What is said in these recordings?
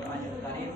Qur'anil Karim.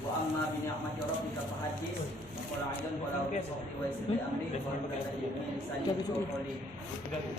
Wa amma bi ni'mati rabbika fahaddits wa qul a'udzu wa la uqsimu wa yassir amri wa qul lisani qawli.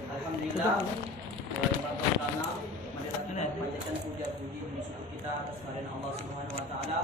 Alhamdulillah wa ta'ala panjatkan puja-puji bersyukur kita atas kehadiran Allah Subhanahu wa taala,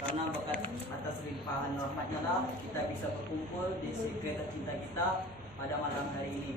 karena berkat atas limpahan rahmatnya lah kita bisa berkumpul di secret tercinta kita pada malam hari ini.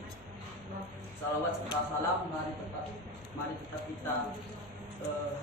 Salawat serta salam mari tetap kita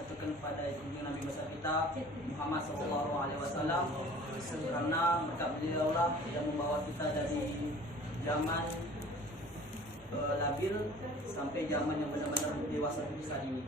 haturkan kepada junjungan Nabi besar kita Muhammad SAW, karena berkat beliau lah yang membawa kita dari zaman labil sampai zaman yang benar-benar dewasa besar ini.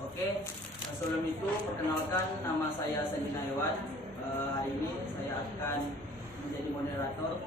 Oke, sebelum itu perkenalkan, nama saya Sandina Hewan. Hari ini saya akan menjadi moderator,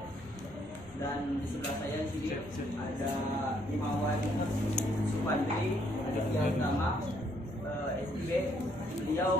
dan di sebelah saya di sini ada Imawan Supandri Aditya Utama, SIB. Beliau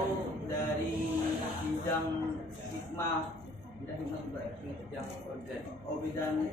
dari bidang hikmah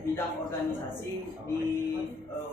bidang organisasi di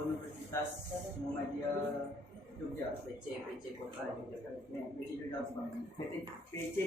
Universitas Muhammadiyah Jogja, PC Kota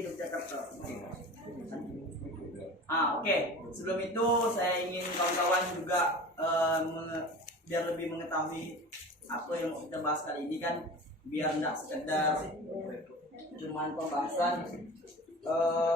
Yogyakarta. Oke. Sebelum itu saya ingin kawan-kawan juga biar lebih mengetahui apa yang mau kita bahas kali ini, kan biar tidak sekedar cuman pembahasan.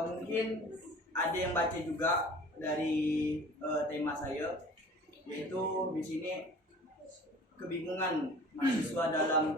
Mungkin ada yang baca juga dari tema saya, yaitu di sini kebingungan mahasiswa dalam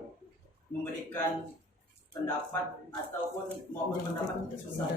memberikan pendapat ataupun mau berpendapat susah.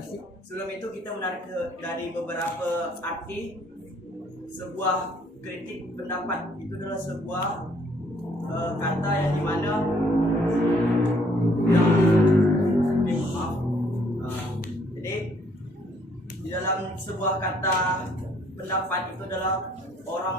Sebelum itu kita menarik dari beberapa arti sebuah kritik pendapat. Itu adalah sebuah kata yang dimana jadi di dalam sebuah kata pendapat itu adalah orang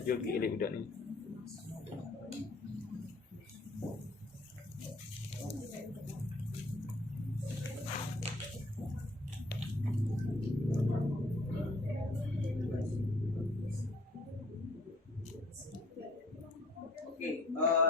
jogi udah nih.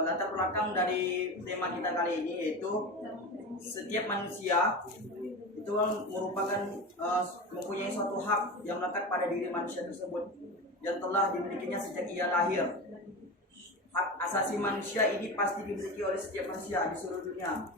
Latar belakang dari tema kita kali ini yaitu setiap manusia itu merupakan mempunyai suatu hak yang melekat pada diri manusia tersebut yang telah dimilikinya sejak ia lahir. Hak asasi manusia ini pasti dimiliki oleh setiap manusia di seluruh dunia.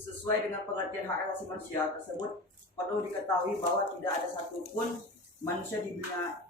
Sesuai dengan pengertian hak asasi manusia tersebut, perlu diketahui bahwa tidak ada satupun manusia di dunia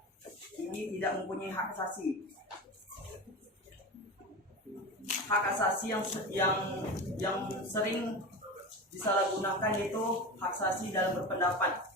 ini tidak mempunyai hak asasi. Hak asasi yang sering disalahgunakan yaitu hak asasi dalam berpendapat.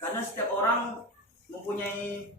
Karena setiap orang mempunyai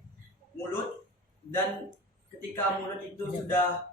mulut, dan ketika mulut itu sudah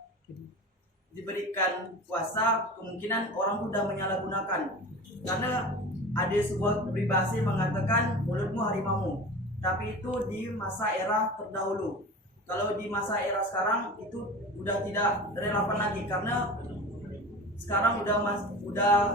diberikan kuasa, kemungkinan orang sudah menyalahgunakan. Karena ada sebuah peribahasa yang mengatakan mulutmu harimaumu, tapi itu di masa era terdahulu. Kalau di masa era sekarang itu udah tidak relevan lagi, karena sekarang udah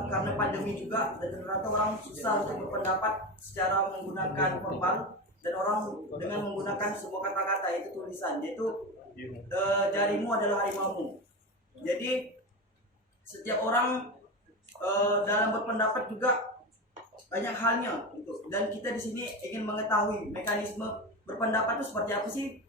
karena pandemi juga, dan ternyata orang susah untuk berpendapat secara menggunakan verbal, dan orang dengan menggunakan sebuah kata-kata yaitu tulisan, yaitu jarimu adalah harimaumu. Jadi setiap orang dalam berpendapat juga banyak halnya gitu. Dan kita di sini ingin mengetahui mekanisme berpendapat itu seperti apa sih?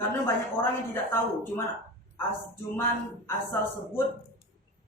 Karena banyak orang yang tidak tahu, cuman asal sebut,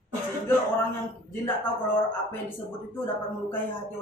sehingga orang yang tidak tahu kalau apa yang disebut itu dapat melukai hati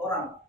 orang.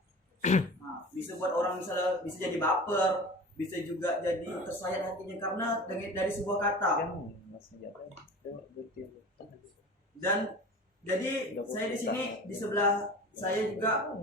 Nah, bisa buat orang misalnya bisa jadi baper, bisa juga jadi tersayat hatinya karena dari sebuah kata. Dan jadi saya di sini di sebelah saya juga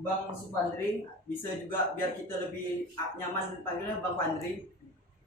Bang Supandri, bisa juga biar kita lebih nyaman panggilnya Bang Fandri,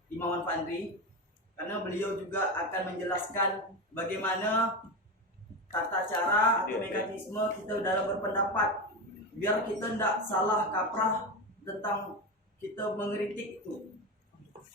Imawan Fandri, karena beliau juga akan menjelaskan bagaimana tata cara atau mekanisme kita dalam berpendapat, biar kita tidak salah kaprah tentang kita mengkritik itu.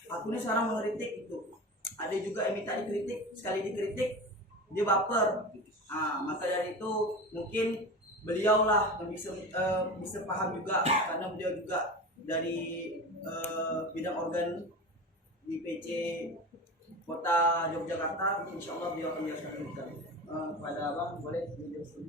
Aku ini sekarang mengkritik itu. Ada juga yang minta dikritik, sekali dikritik dia baper. Maka dari itu mungkin beliau lah yang bisa paham juga, karena beliau juga dari bidang organ di PC Kota Yogyakarta. Insya Allah beliau akan menjelaskan kita. Kepada abang boleh menjelaskan.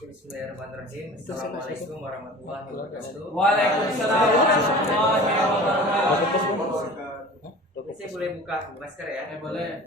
Bismillahirrahmanirrahim. Assalamualaikum warahmatullahi wabarakatuh. Waalaikumsalam warahmatullahi wabarakatuh. Saya boleh buka masker ya? Boleh.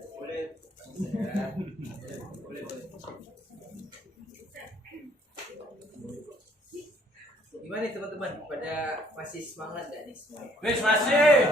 Gimana nih teman-teman? Pada masih semangat gak nih semua? Wis masih.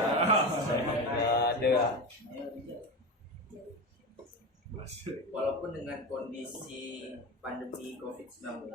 Walaupun dengan kondisi pandemi COVID-19,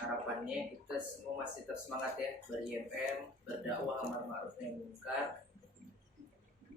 harapannya kita semua masih tetap semangat ya, ber-IMM, berdakwah amar ma'ruf nahi munkar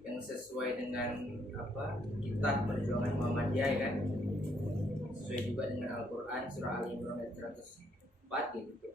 yang sesuai dengan kitab perjuangan Muhammadiyah ya kan, sesuai juga dengan Al-Quran surah Al-Imran ayat 104 gitu.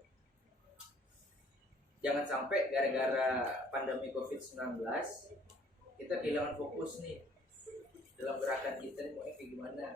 Jangan sampai gara-gara pandemi COVID-19 kita kehilangan fokus nih dalam gerakan kita ini mau kayak gimana.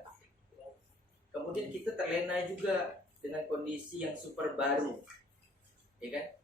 Kemudian kita terlena juga dengan kondisi yang super baru, ya kan?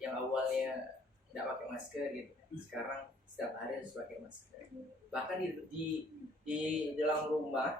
Yang awalnya tidak pakai masker gitu, sekarang setiap hari harus pakai masker. Bahkan di dalam rumah,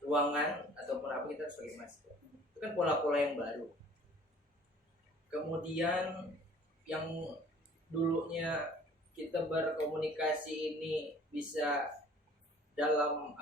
ruangan ataupun apa kita harus pakai masker. Itu kan pola-pola yang baru. Kemudian yang dulunya kita berkomunikasi ini bisa dalam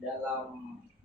dalam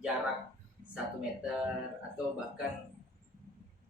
jarak 1 meter atau bahkan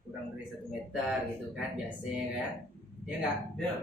kurang dari 1 meter gitu kan biasanya kan, ya enggak? Ya,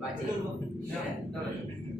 Pak Cik.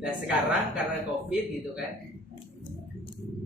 Dan sekarang karena COVID gitu kan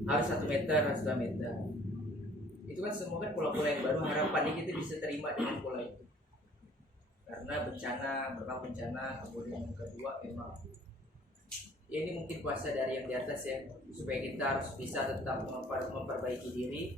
harus 1 meter, harus 2 meter. Itu kan semua kan pola-pola yang baru, harapannya kita bisa terima dengan pola itu. Karena berkah bencana, kemudian yang kedua memang ya ini mungkin kuasa dari yang di atas ya, supaya kita harus bisa tetap memperbaiki diri.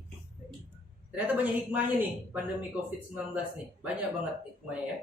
Ternyata banyak hikmahnya nih pandemi COVID-19 nih, banyak banget hikmahnya ya.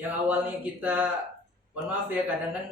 Yang awalnya kita, mohon maaf ya, kadang kan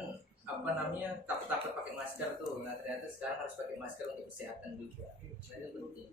takut-takut pakai masker tuh. Nah ternyata sekarang harus pakai masker untuk kesehatan juga. Nah, itu penting.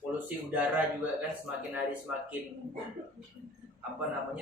Polusi udara juga kan semakin hari semakin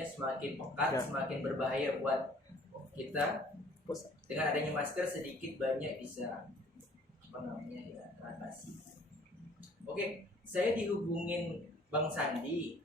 semakin pekat, semakin berbahaya buat kita. Dengan adanya masker sedikit banyak bisa teratasi. Oke, saya dihubungin Bang Sandi.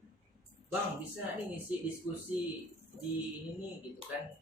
Bang, bisa nih ngisi diskusi di ini nih gitu kan,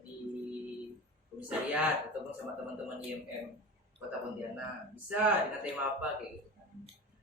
di komisariat ataupun sama teman-teman IMM Kota Pontianak. Bisa dengan tema apa kayak gitu kan.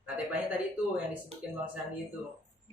Nah, temanya tadi itu yang disebutkan Bang Sandi itu.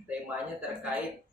Temanya terkait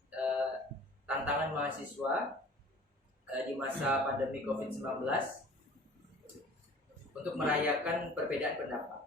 tantangan mahasiswa di masa pandemi COVID-19 untuk merayakan perbedaan pendapat.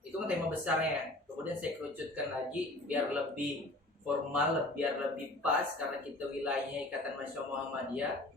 Itu kan tema besarnya. Kemudian saya kerucutkan lagi biar lebih formal, biar lebih pas karena kita wilayahnya Ikatan Mahasiswa Muhammadiyah.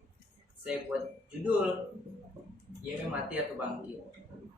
Saya buat judul IMM mati atau bangkit.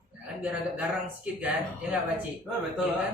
Nah, kan biar agak garang sedikit kan, ya nggak Pak Ci? Betul Ya, kan?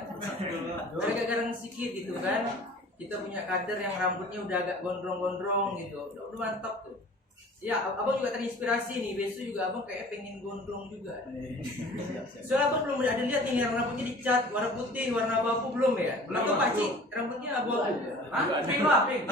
Biar agak garang sedikit gitu kan. Kita punya kader yang rambutnya udah agak gondrong-gondrong gitu, udah mantap tuh. Ya, abang juga terinspirasi nih, besok juga abang kayak pengen gondrong juga. Soalnya abang belum ada lihat nih yang rambutnya dicat warna putih, warna abu-abu belum ya? Atau Pak Ci, rambutnya abu-abu? Hah? Pink lah, pink.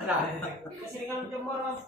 Nah, Keseringan jemur Mas.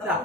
nah,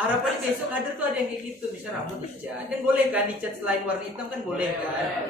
harapannya besok kader tuh ada yang kayak gitu, bisa rambut dicat. Kan boleh kan dicat selain warna hitam kan boleh kan?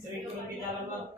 Sering turun di jalan Bang.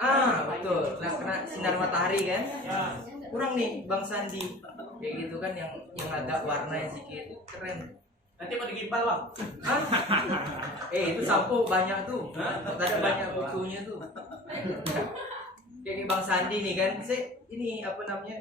Betul. Nah, kena sinar matahari kan? Ya. Kurang nih Bang Sandi kayak gitu kan yang agak warna yang sedikit keren. Nanti mau digimbal Bang. Hah? Itu sampo banyak tuh. Ada banyak bukunya tuh. Kayak Bang Sandi nih kan. Saya ini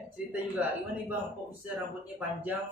cerita juga. Gimana nih Bang, kok bisa rambutnya panjang,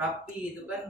rapi gitu kan,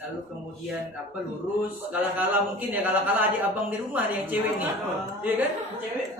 lalu kemudian lurus, kala-kala mungkin ya kala-kala adik abang di rumah ada yang cewek nih, iya kan, cewek,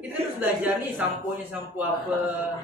kita harus belajar nih sampo apa,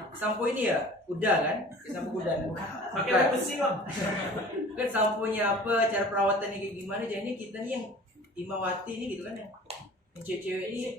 sampo ini ya, kuda kan, sampo kuda, Pakai besi Bang. kan samponya apa, cara perawatannya kayak gimana, jadi kita nih yang Imawati ini gitu kan yang cewek ini,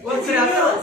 wah ternyata,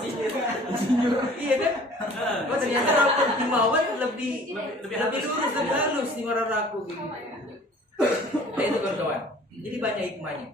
iya kan. Oh ternyata rapor Himawan lebih Lebih lurus, lebih halus nih orang aku gitu. Nah itu kawan-kawan. Jadi banyak hikmahnya.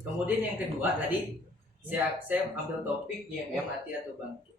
Kemudian yang kedua tadi saya ambil topik YMM mati atau bangkit.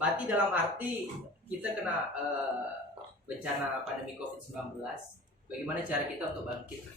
Mati dalam arti kita kena bencana pandemi COVID-19. Bagaimana cara kita untuk bangkit?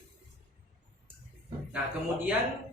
Nah kemudian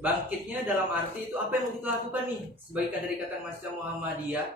bangkitnya dalam arti itu apa yang mau kita lakukan nih sebagai kader Ikatan Mahasiswa Muhammadiyah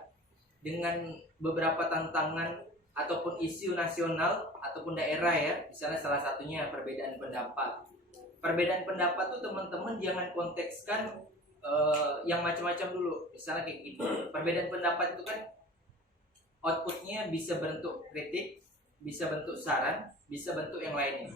dengan beberapa tantangan ataupun isu nasional ataupun daerah ya, misalnya salah satunya perbedaan pendapat. Perbedaan pendapat tuh teman-teman jangan kontekskan yang macam-macam dulu. Misalnya kayak gini, perbedaan pendapat itu kan outputnya bisa bentuk kritik, bisa bentuk saran, bisa bentuk yang lainnya.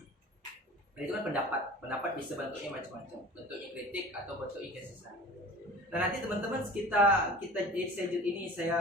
Nah, itu kan pendapat bisa bentuknya macam-macam, bentuknya kritik atau bentuknya kesesaran. Nah nanti teman-teman kita saya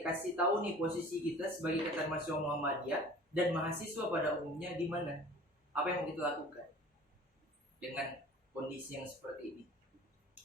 kasih tahu nih posisi kita sebagai Ikatan Mahasiswa Muhammadiyah dan mahasiswa pada umumnya di mana, apa yang mau kita lakukan dengan kondisi yang seperti ini.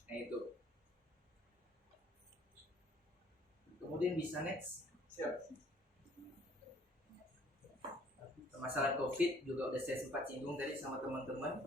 Nah itu. Kemudian bisa next. Siap. Masalah COVID juga udah saya sempat singgung tadi sama teman-teman,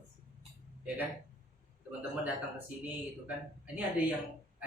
ya kan? Teman-teman datang ke sini gitu kan. Ini ada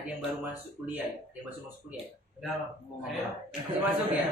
yang baru masuk kuliah ya? Ada yang masuk kuliah? Udah, Masih masuk ya?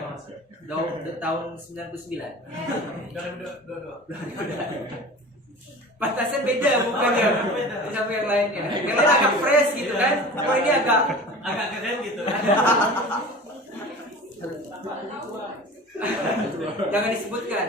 Tahun 99. Dua. Pantasnya beda bukan ya? Sama yang lainnya. Yang lain agak fresh gitu kan? Kalau ini agak keren gitu. jangan disebutkan.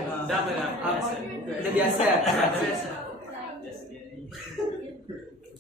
Udah biasa.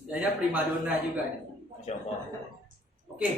Jadinya primadona juga nih. Oke.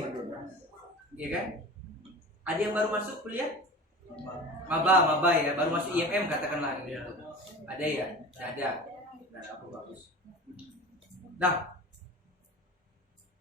Iya kan? Ada yang baru masuk kuliah? Maba ya, baru masuk IMM katakanlah gitu. Ada ya? Ada. Nah, aku bagus. Nah,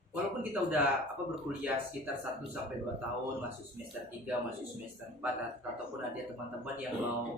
walaupun kita udah berkuliah sekitar 1 sampai 2 tahun, masuk semester 3, masuk semester 4 ataupun ada teman-teman yang mau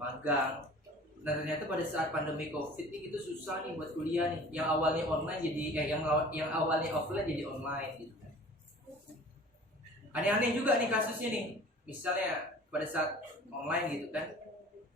magang. Nah, ternyata pada saat pandemi Covid ini itu susah nih buat kuliah nih. Yang awalnya online jadi yang awalnya offline jadi online gitu. Aneh-aneh juga nih kasusnya nih. Misalnya pada saat online gitu kan.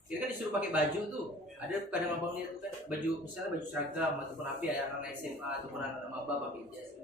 Kita kan disuruh pakai baju tuh. Ada kadang abang lihat tuh kan baju, misalnya baju seragam ataupun anak SMA ataupun anak maba pakai jas.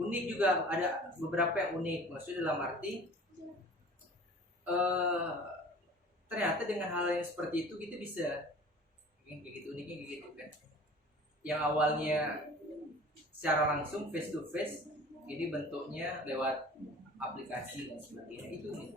Unik juga, ada beberapa yang unik. Maksudnya dalam arti ternyata dengan hal yang seperti itu kita bisa kayak gitu, uniknya kayak gitu kan. Yang awalnya secara langsung face to face, ini bentuknya lewat aplikasi dan sebagainya. Itu nih.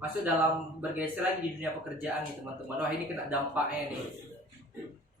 Masuk dalam bergeser lagi di dunia pekerjaan nih teman-teman. Wah ini kena dampaknya nih.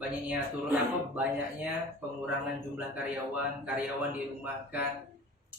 Banyaknya pengurangan jumlah karyawan dirumahkan.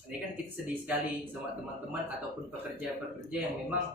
Ini kan kita sedih sekali sama teman-teman ataupun pekerja-pekerja yang memang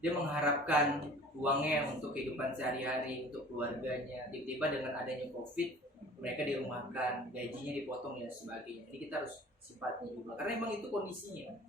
dia mengharapkan uangnya untuk kehidupan sehari-hari, untuk keluarganya. Tiba-tiba dengan adanya COVID, mereka dirumahkan, gajinya dipotong dan sebagainya. Jadi kita harus simpati juga karena memang itu kondisinya.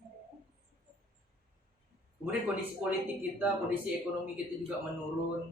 Kemudian kondisi politik kita, kondisi ekonomi kita juga menurun,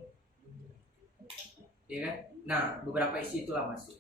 ya kan? Nah, beberapa isu itulah masuk.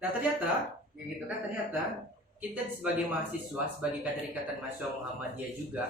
Nah ternyata, ya gitu kan, ternyata kita sebagai mahasiswa, sebagai kader Ikatan Mahasiswa Muhammadiyah juga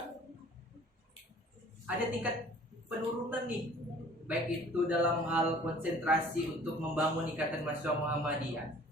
ada tingkat penurunan nih, baik itu dalam hal konsentrasi untuk membangun Ikatan Mahasiswa Muhammadiyah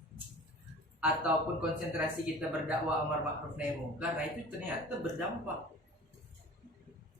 ataupun konsentrasi kita berdakwah amar ma'ruf nahi munkar. Nah itu ternyata berdampak.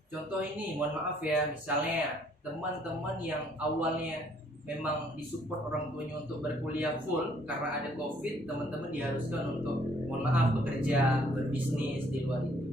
Contoh ini, mohon maaf ya, misalnya teman-teman yang awalnya memang disupport orang tuanya untuk berkuliah full karena ada COVID, teman-teman diharuskan untuk, mohon maaf, bekerja, berbisnis di luar itu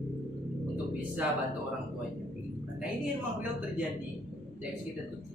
untuk bisa bantu orang tuanya. Nah ini memang real terjadi, teks kita tuh.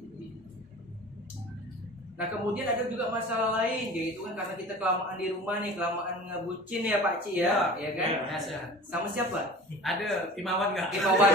Nah kemudian ada juga masalah lain, yaitu kan karena kita kelamaan di rumah nih, kelamaan ngebucin ya Pak Ci ya, ya kan? Ya. Sama siapa? Ada Himawan nggak? Himawan.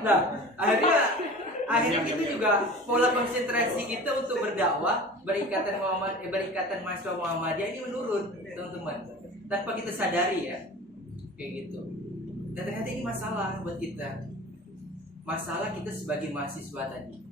Nah akhirnya kita juga pola konsentrasi kita untuk berdakwah berikatan mahasiswa Muhammadiyah ini menurun teman-teman, tanpa kita sadari ya, kayak gitu. Dan ternyata ini masalah buat kita. Masalah kita sebagai mahasiswa tadi.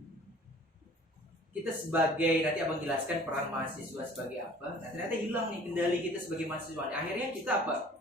kita sebagai, nanti abang jelaskan peran mahasiswa sebagai apa. Nah ternyata hilang nih kendali kita sebagai mahasiswa. Akhirnya kita apa?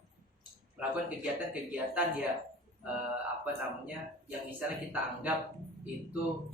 Melakukan kegiatan-kegiatan ya apa namanya, yang misalnya kita anggap itu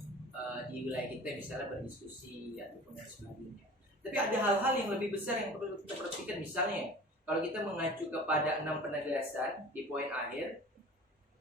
di wilayah kita misalnya berdiskusi ataupun dan sebagainya. Tapi ada hal-hal yang lebih besar yang perlu kita perhatikan. Misalnya kalau kita mengacu kepada 6 penegasan di poin akhir,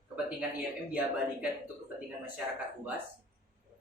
kepentingan IMM diabadikan untuk kepentingan masyarakat luas.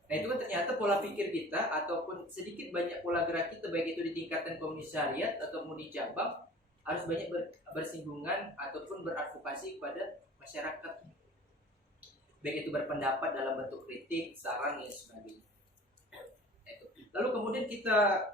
Nah itu kan ternyata pola pikir kita ataupun sedikit banyak pola gerak kita, baik itu di tingkatan komisariat ataupun di cabang, harus banyak bersinggungan ataupun beradvokasi kepada masyarakat, baik itu berpendapat dalam bentuk kritik, saran dan sebagainya. Lalu kemudian kita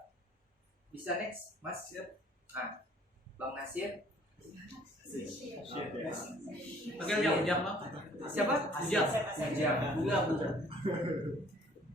bisa next, Mas. Nah, Bang Nasir. Panggil Ujang, Bang. Siapa? Ujang. Bunga.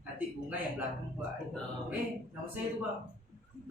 Nanti Bunga yang belakang, Pak. Nama saya itu, Bang.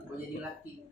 Aku jadi laki.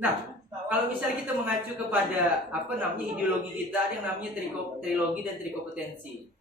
Nah, kalau misalnya kita mengacu kepada apa namanya ideologi kita, ada yang namanya trilogi dan trikompetensi.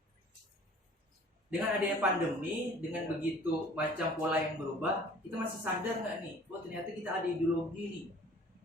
Dengan adanya pandemi, dengan begitu macam pola yang berubah, kita masih sadar nggak nih? Oh ternyata kita ada ideologi nih.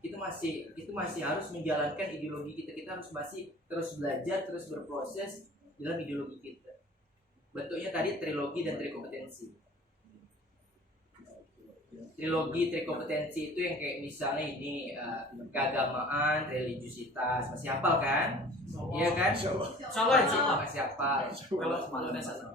Kita masih harus menjalankan ideologi kita. Kita harus masih terus belajar, terus berproses dalam ideologi kita. Bentuknya tadi trilogi dan trikompetensi. Trilogi trikompetensi itu yang kayak misalnya ini keagamaan, religiusitas, masih hafal kan? Iya kan? Insyaallah. Masih hafal. Kalau dasar.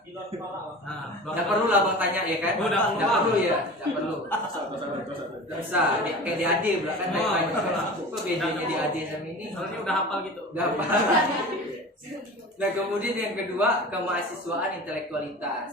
Nggak perlu lah bang tanya ya kan? Udah Nggak perlu ya, nggak perlu. Bisa, kayak di AD belakang tanya. Kok bedanya di AD sama ini? Soalnya udah hafal gitu. Nggak apa. Nah kemudian yang kedua kemahasiswaan intelektualitas.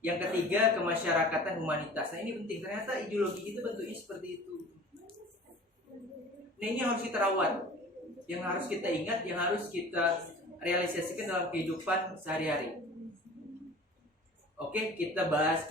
Yang ketiga kemasyarakatan humanitas. Nah ini penting. Ternyata ideologi kita bentuknya seperti itu. Nah ini yang harus kita rawat, yang harus kita ingat, yang harus kita realisasikan dalam kehidupan sehari-hari. Oke, kita bahas,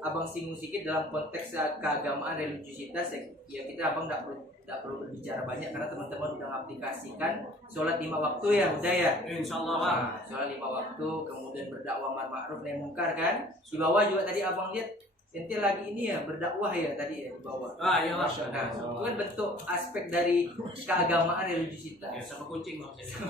abang singgung sedikit dalam konteks keagamaan religiusitas ya kita abang tidak perlu berbicara banyak karena teman-teman udah aplikasikan sholat 5 waktu ya, udah ya. Insyaallah. Nah, sholat 5 waktu, kemudian berdakwah amar ma'ruf nahi munkar kan. Di bawah juga tadi abang lihat ente lagi ini ya berdakwah ya tadi ya di bawah. Iyalah. Nah, itu kan bentuk aspek dari keagamaan religiusitas. Ya sama kucing maksudnya.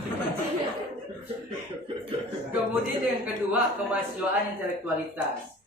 Kemudian yang kedua kemahasiswaan intelektualitas.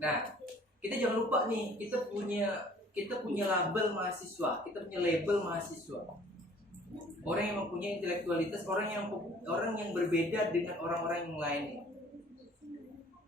Nah, kita jangan lupa nih, kita punya label mahasiswa, kita punya label mahasiswa. Orang yang mempunyai intelektualitas, orang yang berbeda dengan orang-orang yang lainnya.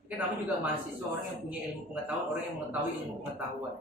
Kan namanya juga mahasiswa, orang yang punya ilmu pengetahuan, orang yang mengetahui ilmu pengetahuan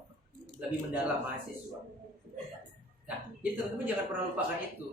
lebih mendalam mahasiswa. Nah, jadi teman-teman jangan pernah lupakan itu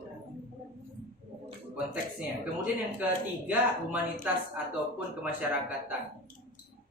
konteksnya. Kemudian yang ketiga humanitas ataupun kemasyarakatan.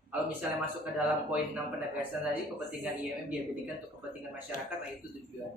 Kalau misalnya masuk ke dalam poin 6 penegasan tadi, kepentingan IMM diabadikan untuk kepentingan masyarakat, nah itu tujuan.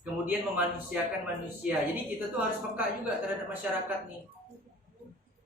Kemudian memanusiakan manusia. Jadi kita tuh harus peka juga terhadap masyarakat nih.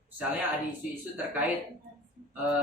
Misalnya ada isu-isu terkait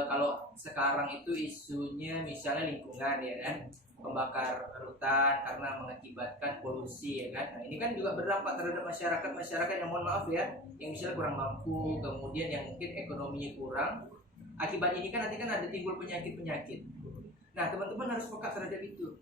kalau sekarang itu isunya misalnya lingkungan ya kan, pembakar hutan karena mengakibatkan polusi ya kan. Nah ini kan juga berdampak terhadap masyarakat yang mohon maaf ya, yang misalnya kurang mampu, kemudian yang mungkin ekonominya kurang. Akibat ini kan nanti kan ada timbul penyakit. Nah teman-teman harus peka terhadap itu.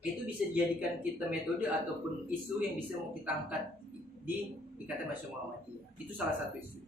Itu bisa dijadikan kita metode ataupun isu yang bisa mau kita angkat di Ikatan Mahasiswa Muhammadiyah. Itu salah satu isu.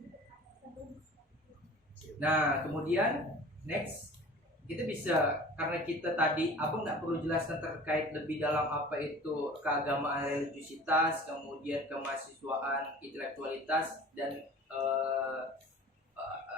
Nah kemudian next kita bisa, karena kita tadi abang nggak perlu jelaskan terkait lebih dalam apa itu keagamaan religiusitas, kemudian kemahasiswaan intelektualitas dan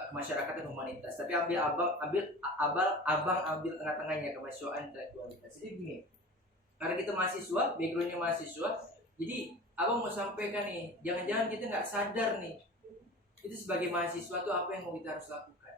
kemasyarakatan humanitas. Tapi abang ambil tengah-tengahnya kemahasiswaan intelektualitas. Jadi gini, karena kita mahasiswa, backgroundnya mahasiswa, jadi abang mau sampaikan nih, jangan-jangan kita nggak sadar nih, itu sebagai mahasiswa tuh apa yang mau kita harus lakukan,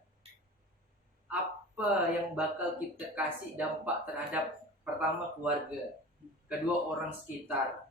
apa yang bakal kita kasih dampak terhadap pertama keluarga, kedua orang sekitar,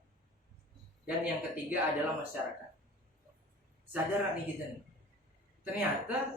dan yang ketiga adalah masyarakat. Sadar nggak nih kita nih? Ternyata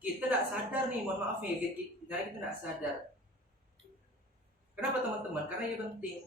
kita tidak sadar nih, mohon maaf ya, kita tidak sadar. Kenapa teman-teman? Karena ini penting.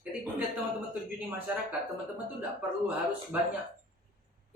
Ketika teman-teman terjun di masyarakat, teman-teman tuh tidak perlu harus banyak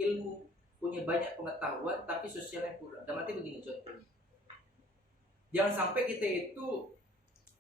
ilmu, punya banyak pengetahuan, tapi sosialnya kurang. Dan nanti begini contohnya. Jangan sampai kita itu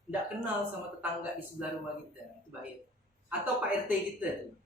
tidak kenal sama tetangga di sebelah rumah kita, itu bahaya. Atau Pak RT kita tuh,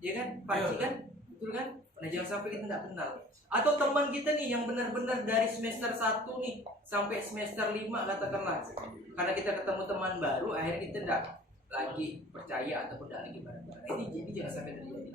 ya kan, Pak Cik kan, betul kan? Nah jangan sampai kita tidak kenal. Atau teman kita nih yang benar-benar dari semester 1 nih sampai semester 5 katakanlah, karena kita ketemu teman baru, akhirnya kita tidak lagi percaya ataupun tidak lagi bareng-bareng. Ini jangan sampai terjadi.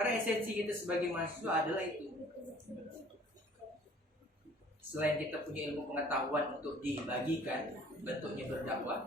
Karena esensi kita sebagai mahasiswa adalah itu. Selain kita punya ilmu pengetahuan untuk dibagikan, bentuknya berdakwah,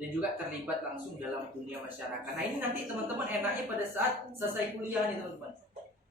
dan juga terlibat langsung dalam dunia masyarakat. Nah ini nanti teman-teman enaknya pada saat selesai kuliah nih teman-teman,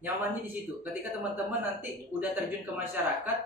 nyamannya di situ. Ketika teman-teman nanti udah terjun ke masyarakat,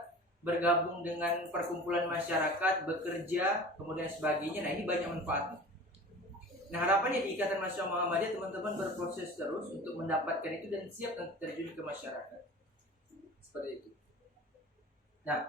bergabung dengan perkumpulan masyarakat, bekerja, kemudian sebagainya. Nah ini banyak manfaatnya. Nah harapannya di Ikatan Mahasiswa Muhammadiyah teman-teman berproses terus untuk mendapatkan itu dan siap nanti terjun ke masyarakat. Seperti itu. Nah,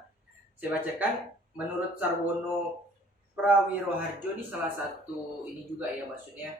saya bacakan menurut Sarwono Prawiroharjo, ini salah satu ini juga ya, maksudnya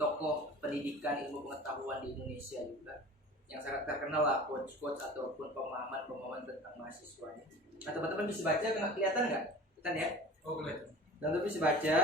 tokoh pendidikan ilmu pengetahuan di Indonesia juga, yang sangat terkenal lah quotes-quotes ataupun pemahaman tentang mahasiswa. Nah teman-teman bisa baca, kena kelihatan nggak? Kelihatan ya? Oh kelihatan. Teman-teman bisa baca.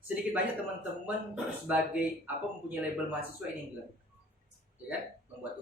Sedikit banyak teman-teman sebagai apa mempunyai label mahasiswa ini juga, ya kan? Membuat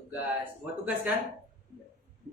tugas kan?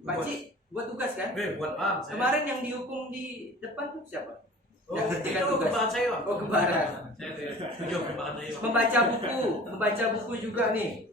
Pak Cik, buat tugas kan? Buat apa? Kemarin yang dihukum di depan tuh siapa? Oh, Yang itu ngerjakan tugas. kembaran saya, Bang. Oh, kembaran. Saya kembaran saya, Bang. Membaca buku juga nih.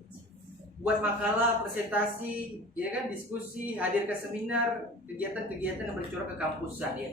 Buat makalah, presentasi, ya kan, diskusi, hadir ke seminar, kegiatan-kegiatan yang bercorak ke kampusan ya,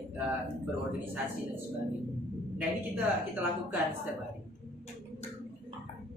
berorganisasi dan sebagainya. Nah, ini kita lakukan setiap hari.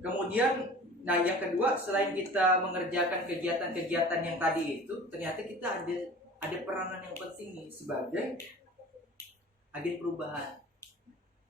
Kemudian, nah yang kedua, selain kita mengerjakan kegiatan-kegiatan yang tadi itu, ternyata kita ada peranan yang penting nih sebagai agen perubahan.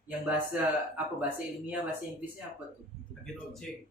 Yang bahasa ilmiah, bahasa Inggrisnya apa tuh? Agen objek.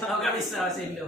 Nggak bisa bahasa Indo.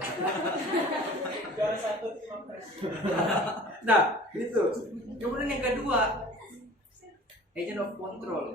Nah, itu. Kemudian yang kedua, agent of control.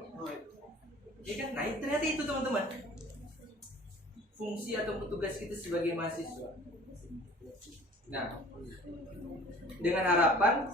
Ya kan? Nah, ternyata itu teman-teman. Fungsi atau tugas kita sebagai mahasiswa. Nah, dengan harapan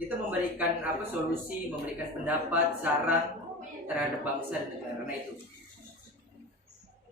kita memberikan solusi, memberikan pendapat, saran terhadap bangsa dan negara. Nah itu.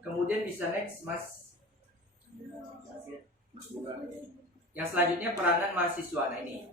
Kemudian bisa next, Mas. Yang selanjutnya peranan mahasiswa. Nah ini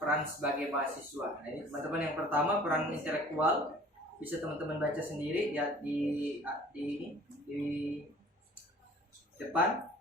peran sebagai mahasiswa. Nah ini teman-teman, yang pertama peran intelektual, bisa teman-teman baca sendiri ya di depan.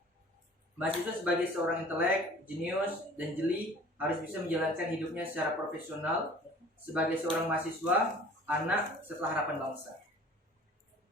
Mahasiswa sebagai seorang intelek, jenius, dan jeli harus bisa menjalankan hidupnya secara profesional sebagai seorang mahasiswa, anak setelah harapan bangsa.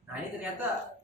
Nah ini ternyata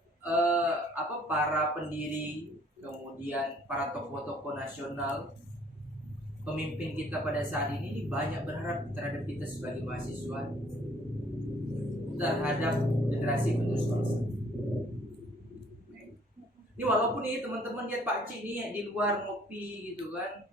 para pendiri, kemudian para tokoh-tokoh nasional, pemimpin kita pada saat ini banyak berharap terhadap kita sebagai mahasiswa, terhadap generasi penerus bangsa. Ini walaupun nih teman-teman lihat Pak Cik nih di luar ngopi gitu kan,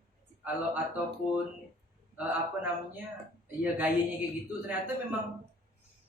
ataupun ya gayanya kayak gitu, ternyata memang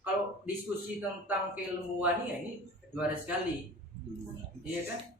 kalau diskusi tentang keilmuan ya ini juara sekali, iya kan?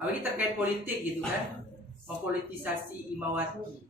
Apalagi terkait politik gitu kan, mempolitisasi Imawati.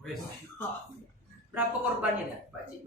Berapa korbannya dah Pak Cik?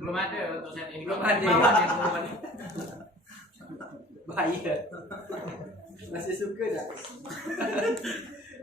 Belum ada untuk saat ini. Belum ada. Bahaya. Masih suka dah.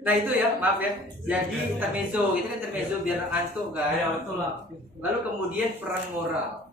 Nah itu ya, maaf ya. Jadi intermezzo, gitu kan, intermezzo biar ngantuk kan. Ya betul lah. Lalu kemudian peran moral.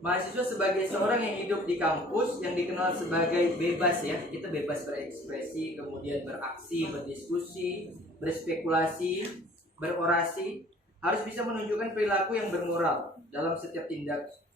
Mahasiswa sebagai seorang yang hidup di kampus, yang dikenal sebagai bebas ya. Kita bebas berekspresi, kemudian beraksi, berdiskusi, berspekulasi, berorasi, harus bisa menunjukkan perilaku yang bermoral dalam setiap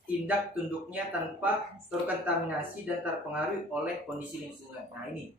tindak tunduknya tanpa terkontaminasi dan terpengaruhi oleh kondisi lingkungan. Nah ini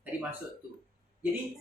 tadi masuk tuh. Jadi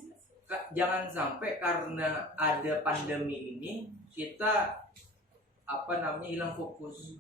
jangan sampai karena ada pandemi ini kita hilang fokus.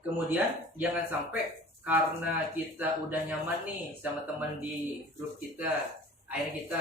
Kemudian jangan sampai karena kita udah nyaman nih sama teman di grup kita, akhirnya kita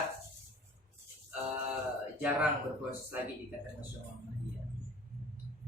jarang berproses lagi di Ikatan Mahasiswa Muhammadiyah.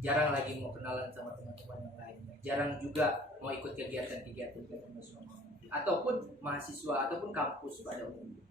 jarang lagi mau kenalan sama teman-teman yang lainnya, jarang juga mau ikut kegiatan-kegiatan mahasiswa ataupun mahasiswa ataupun kampus pada umumnya.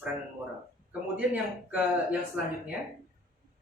Peranan moral. Kemudian yang selanjutnya,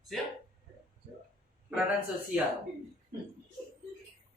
Siap? peranan sosial.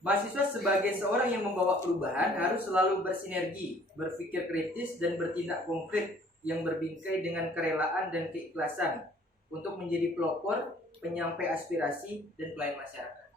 Mahasiswa sebagai seorang yang membawa perubahan harus selalu bersinergi, berpikir kritis, dan bertindak konkret yang berbingkai dengan kerelaan dan keikhlasan untuk menjadi pelopor, penyampai aspirasi, dan pelayan masyarakat.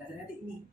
Nah ternyata ini,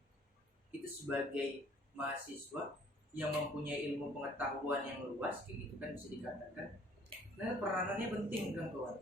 itu sebagai mahasiswa yang mempunyai ilmu pengetahuan yang luas, kayak gitu kan bisa dikatakan. Nah peranannya penting kan kawan.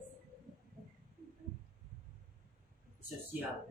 Sosial.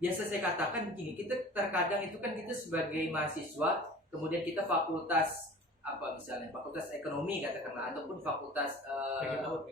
Biasa saya katakan begini, kita terkadang itu kan kita sebagai mahasiswa, kemudian kita fakultas apa misalnya, fakultas ekonomi katakanlah, ataupun fakultas Pengen tahu.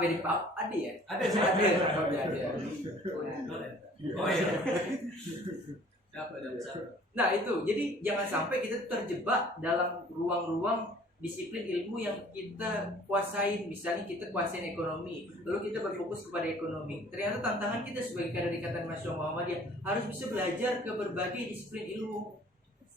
BD PAUD ada ya? Ada sih. Ada. Oh iya. Dapat. Nah itu, jadi jangan sampai kita terjebak dalam ruang-ruang disiplin ilmu yang kita kuasain. Misalnya kita kuasain ekonomi, lalu kita berfokus kepada ekonomi. Ternyata tantangan kita sebagai kader Ikatan Mahasiswa Muhammadiyah harus bisa belajar ke berbagai disiplin ilmu,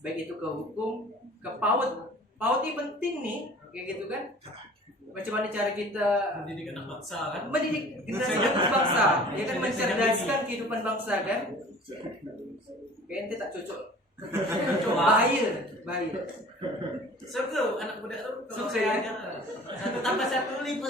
baik itu ke hukum, ke PAUD. PAUD ini penting nih, kayak gitu kan. Bagaimana cara kita Mendidik anak bangsa kan? mendidik generasi anak bangsa, ya kan, mencerdaskan kehidupan bangsa kan. Ente tak cocok. Bahaya. Seru anak muda tuh kalau Suka saya ya? ajar satu tambah satu lima.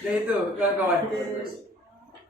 Nah itu kawan-kawan.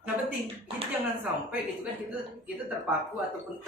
Nah penting, kita jangan sampai gitu kan kita terpaku ataupun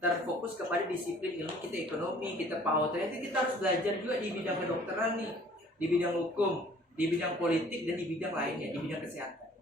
terfokus kepada disiplin ilmu kita ekonomi, kita PAUD. Ternyata kita harus belajar juga di bidang kedokteran nih, di bidang hukum, di bidang politik dan di bidang lainnya, di bidang kesehatan.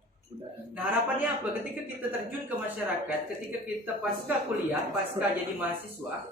Nah harapannya apa? Ketika kita terjun ke masyarakat, ketika kita pasca kuliah, pasca jadi mahasiswa,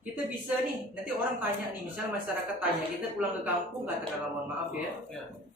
kita bisa nih, nanti orang tanya nih, misalnya masyarakat tanya, kita pulang ke kampung, katakanlah mohon maaf ya,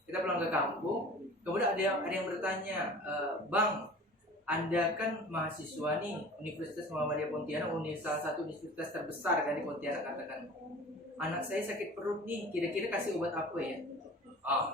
kita pulang ke kampung, kemudian ada yang bertanya, Bang, Anda kan mahasiswa nih, Universitas Muhammadiyah Pontianak, salah satu universitas terbesar kan di Pontianak, katakan, anak saya sakit perut nih, kira-kira kasih obat apa ya?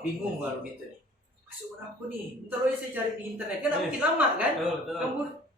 Bingung baru gitu nih. Kasih obat apa nih? Ntar aja saya cari di internet, kan mungkin lama kan?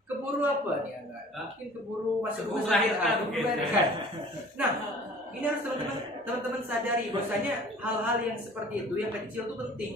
Keburu apa nih anak? Mungkin keburu masuk Keburu rumah sakit, melahirkan keburu mungkin. melahirkan. Nah, ini harus teman-teman sadari bahwasanya hal-hal yang seperti itu yang kecil itu penting.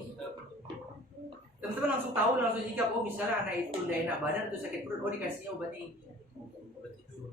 Teman-teman langsung tahu, langsung sikap, oh misalnya anak itu tidak enak badan atau sakit perut, oh dikasihnya obat ini.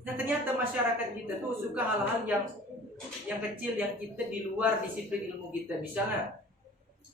Nah ternyata masyarakat kita tuh suka hal-hal yang kecil, yang kita di luar disiplin ilmu kita. Misalnya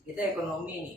kita ekonomi nih,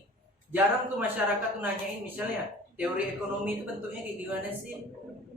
jarang tuh masyarakat tuh nanyain misalnya teori ekonomi itu bentuknya kayak gimana sih?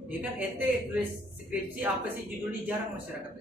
Ya kan, tulis skripsi apa sih judulnya, jarang masyarakat.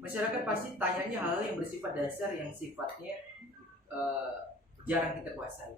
Masyarakat pasti tanyanya hal yang bersifat dasar yang sifatnya jarang kita kuasai.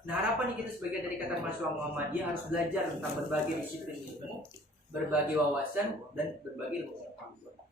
Nah harapan nih kita sebagai dari Ikatan Mahasiswa Muhammadiyah harus belajar tentang berbagai disiplin ilmu, berbagai wawasan dan berbagai ilmu pengetahuan.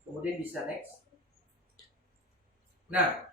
Kemudian bisa next. Nah,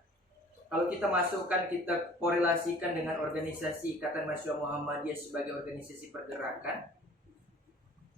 kalau kita masukkan, kita korelasikan dengan organisasi Ikatan Mahasiswa Muhammadiyah sebagai organisasi pergerakan.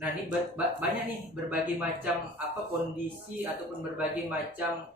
Nah, ini banyak nih berbagai macam kondisi ataupun berbagai macam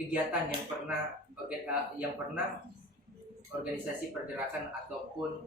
kegiatan yang pernah organisasi pergerakan ataupun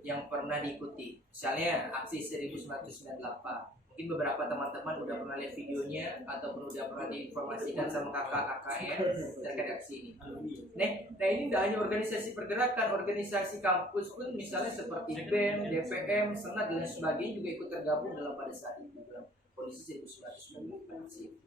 yang pernah diikuti. Misalnya aksi 1998. Mungkin beberapa teman-teman udah pernah lihat videonya ataupun udah pernah diinformasikan sama kakak-kakak ya terkait aksi ini. Nah ini tidak hanya organisasi pergerakan, organisasi kampus pun misalnya seperti BEM, DPM, Senat dan sebagainya juga ikut tergabung dalam pada saat itu dalam kondisi 1998.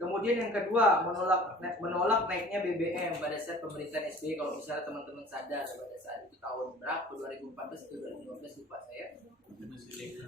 Kemudian yang kedua, menolak naiknya BBM pada saat pemerintahan SBY. Kalau misalnya teman-teman sadar pada saat itu tahun berapa, 2014 atau 2015 lupa saya.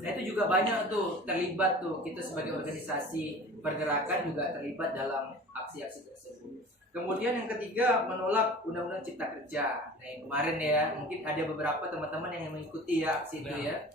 Nah itu juga banyak tuh terlibat tuh, kita sebagai organisasi pergerakan juga terlibat dalam aksi-aksi tersebut. Kemudian yang ketiga, menolak Undang-Undang Cipta Kerja. Nah yang kemarin ya, mungkin ada beberapa teman-teman yang mengikuti ya aksi itu ya.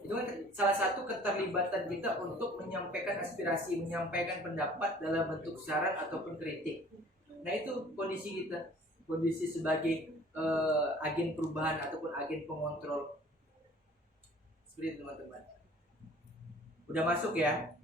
Itu kan salah satu keterlibatan kita untuk menyampaikan aspirasi, menyampaikan pendapat dalam bentuk saran ataupun kritik. Nah itu kondisi kita, kondisi sebagai agen perubahan ataupun agen pengontrol. Seperti itu teman-teman. Udah masuk ya?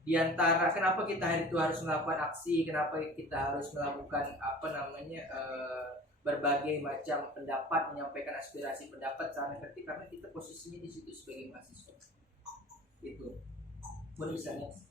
di antara kenapa kita hari itu harus melakukan aksi, kenapa kita harus melakukan berbagai macam pendapat, menyampaikan aspirasi pendapat secara efektif, karena kita posisinya di situ sebagai mahasiswa. Itu. Boleh bisa next.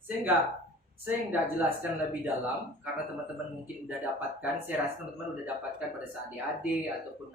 Saya nggak jelaskan lebih dalam karena teman-teman mungkin udah dapatkan. Saya rasa teman-teman udah dapatkan pada saat DAD ataupun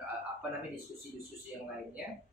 diskusi-diskusi yang lainnya.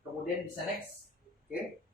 Kemudian bisa next. Oke.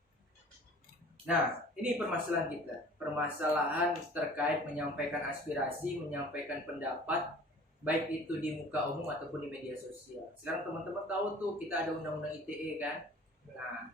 Nah, ini permasalahan kita. Permasalahan terkait menyampaikan aspirasi, menyampaikan pendapat, baik itu di muka umum ataupun di media sosial. Sekarang teman-teman tahu tuh kita ada undang-undang ITE kan. Nah,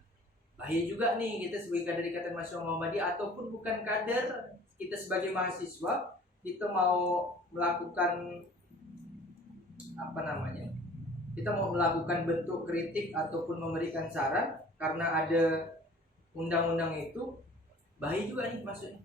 bahaya juga nih kita sebagai kader Ikatan Mahasiswa Muhammadiyah ataupun bukan kader, kita sebagai mahasiswa kita mau melakukan kita mau melakukan bentuk kritik ataupun memberikan saran karena ada undang-undang itu, bahaya juga nih maksudnya.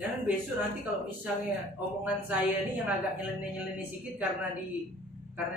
Jangan besok nanti kalau misalnya omongan saya ini yang agak nyeleneh-nyeleneh sedikit karena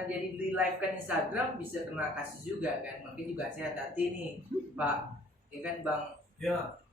jadi di live kan Instagram bisa kena kasus juga kan. Makanya juga saya hati-hati nih Pak, ya kan Bang, Ya.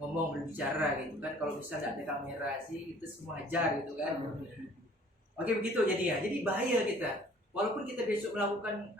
ngomong berbicara gitu kan. Kalau misalnya ada kamera sih itu semua ajar gitu kan. Oke begitu jadinya. Jadi bahaya kita. Walaupun kita besok melakukan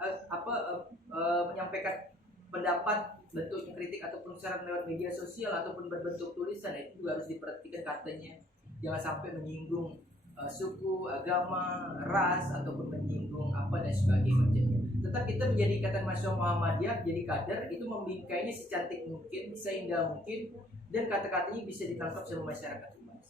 menyampaikan pendapat bentuknya kritik ataupun saran lewat media sosial ataupun berbentuk tulisan, itu juga harus diperhatikan katanya. Jangan sampai menyinggung suku, agama, ras ataupun menyinggung dan sebagainya. Tetap kita menjadi Ikatan Mahasiswa Muhammadiyah, jadi kader itu membingkainya secantik mungkin, seindah mungkin, dan kata-katanya bisa ditangkap sama masyarakat luas.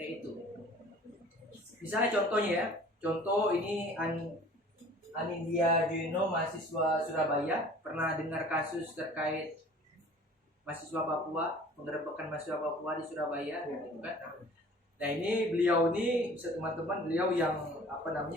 Nah itu. Misalnya contohnya ya, contoh ini Anindya Juno, mahasiswa Surabaya, pernah dengar kasus terkait mahasiswa Papua, penggerebekan mahasiswa Papua di Surabaya, gitu kan? Nah ini beliau ini bisa teman-teman, beliau yang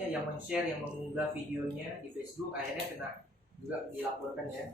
yang men-share, yang mengunggah videonya di Facebook, akhirnya kena juga dilaporkan ya,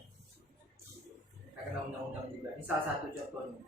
kena undang-undang juga. Ini salah satu contohnya.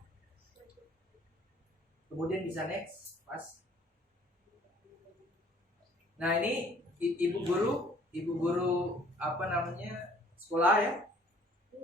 Kemudian bisa next, Mas. Nah ini ibu guru sekolah ya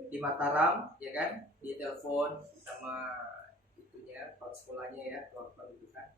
di Mataram ya kan, dia telepon sama itunya kepala sekolahnya ya, kalau itu kan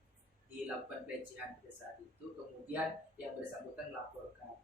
dilakukan pelecehan pada saat itu, kemudian yang bersangkutan melaporkan,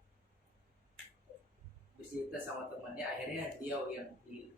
bercerita sama temannya, akhirnya dia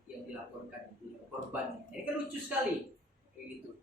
yang dilaporkan, korbannya. Ini kan lucu sekali kayak gitu.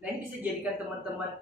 Nah ini bisa jadikan teman-teman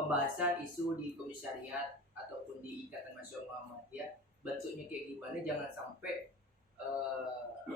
pembahasan isu di komisariat ataupun di Ikatan Mahasiswa Muhammadiyah, bentuknya kayak gimana, jangan sampai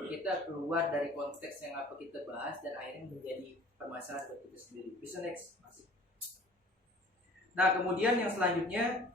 kita keluar dari konteks yang kita bahas dan akhirnya menjadi permasalahan buat kita sendiri. Bisa next, masih. Nah kemudian yang selanjutnya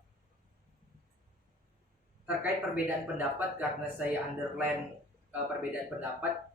terkait perbedaan pendapat, karena saya underline perbedaan pendapat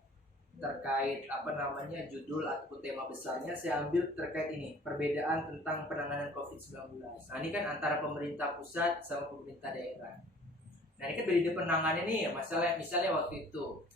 terkait judul ataupun tema besarnya, saya ambil terkait ini, perbedaan tentang penanganan COVID-19. Nah ini kan antara pemerintah pusat sama pemerintah daerah. Nah ini kan beda penanganannya nih, misalnya waktu itu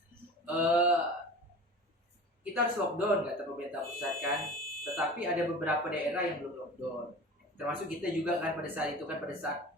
kita harus lockdown kata pemerintah pusat kan, tetapi ada beberapa daerah yang belum lockdown, termasuk kita juga kan pada saat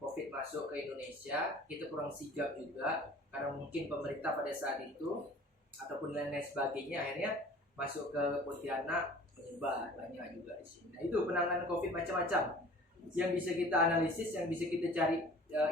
COVID masuk ke Indonesia, kita kurang sigap juga karena mungkin pemerintah pada saat itu ataupun lain-lain sebagainya, akhirnya masuk ke Pontianak, menyebar banyak juga di sini. Nah itu penanganan COVID macam-macam yang bisa kita analisis, yang bisa kita cari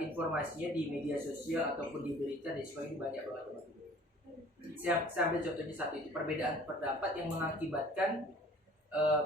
informasinya di media sosial ataupun di berita dan sebagainya, banyak banget teman-teman. Saya ambil contohnya satu itu, perbedaan pendapat yang mengakibatkan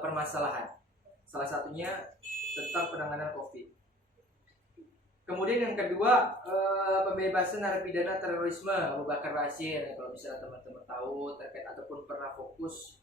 permasalahan. Salah satunya tentang penanganan COVID. Kemudian yang kedua, pembebasan narapidana terorisme Abu Bakar Bashir. Kalau misalnya teman-teman tahu terkait ataupun pernah fokus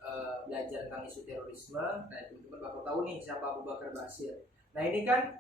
belajar tentang isu terorisme, nah teman-teman bakal tahu nih siapa Abu Bakar Bashir. Nah ini kan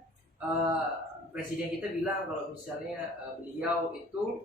presiden kita bilang kalau misalnya beliau itu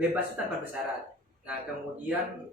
bebas tanpa bersyarat. Nah kemudian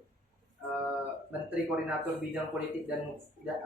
Menteri Koordinator Bidang Politik dan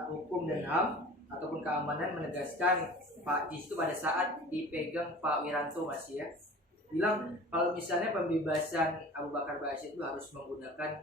Hukum dan HAM ataupun Keamanan menegaskan Pak di situ pada saat dipegang Pak Wiranto masih ya, bilang kalau misalnya pembebasan Abu Bakar Bashir itu harus menggunakan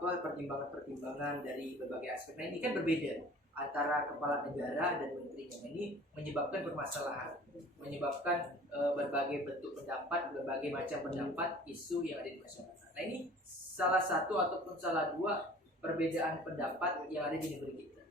pertimbangan-pertimbangan dari berbagai aspek. Nah ini kan berbeda antara kepala negara dan menterinya. Ini menyebabkan permasalahan, menyebabkan berbagai bentuk pendapat, berbagai macam pendapat, isu yang ada di masyarakat. Nah ini salah satu ataupun salah dua perbedaan pendapat yang ada di negeri kita.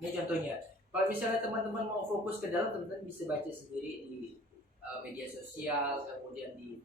Ini contohnya, kalau misalnya teman-teman mau fokus ke dalam, teman-teman bisa baca sendiri di media sosial, kemudian di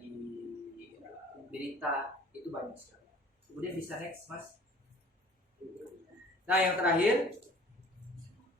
di berita, itu banyak sekali. Kemudian bisa next, Mas. Nah yang terakhir,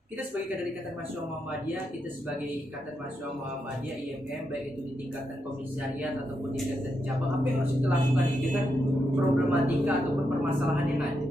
kita sebagai kader Ikatan Mahasiswa Muhammadiyah, kita sebagai Ikatan Mahasiswa Muhammadiyah IMM, baik itu di tingkatan komisariat ataupun di tingkatan cabang, apa yang harus kita lakukan dengan problematika ataupun permasalahan yang ada,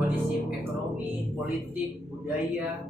kondisi ekonomi, politik, budaya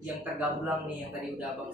yang tergabung nih, yang tadi udah abang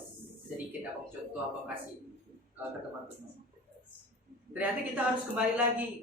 sedikit abang contoh, abang kasih ke teman-teman. Ternyata kita harus kembali lagi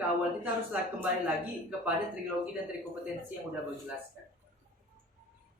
ke awal, kita harus kembali lagi kepada trilogi dan trikompetensi yang udah abang jelaskan.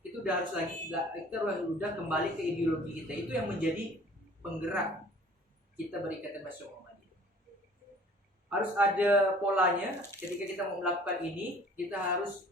Itu udah harus kita udah kembali ke ideologi kita, itu yang menjadi penggerak kita berikatan Mahasiswa Muhammadiyah. Harus ada polanya. Ketika kita mau melakukan ini, kita harus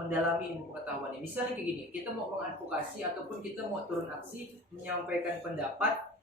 mendalami ilmu pengetahuannya. Misalnya kayak gini, kita mau mengadvokasi ataupun kita mau turun aksi menyampaikan pendapat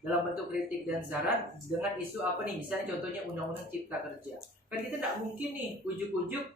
dalam bentuk kritik dan saran dengan isu apa nih, misalnya contohnya undang-undang cipta kerja. Kan kita tidak mungkin nih ujuk-ujuk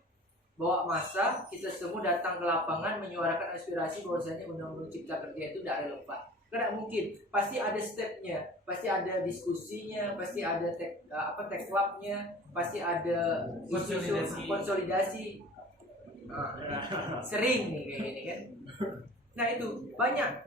bawa massa kita semua datang ke lapangan menyuarakan aspirasi bahwasanya undang-undang cipta kerja itu tidak relevan. Karena mungkin pasti ada stepnya, pasti ada diskusinya, pasti ada tech clubnya, pasti ada konsolidasi. Sering nih kayak gini kan. Nah itu banyak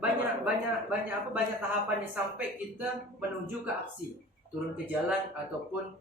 tahapannya sampai kita menuju ke aksi, turun ke jalan ataupun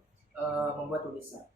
membuat tulisan.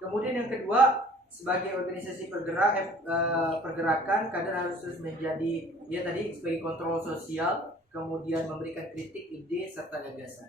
Kemudian yang kedua, sebagai organisasi pergerakan, kader harus terus menjadi tadi sebagai kontrol sosial, kemudian memberikan kritik, ide serta gagasan.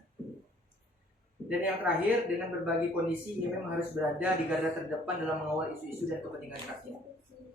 Dan yang terakhir, dengan berbagai kondisi ini memang harus berada di garda terdepan dalam mengawal isu-isu dan kepentingan rakyat.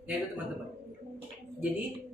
Nah itu teman-teman. Jadi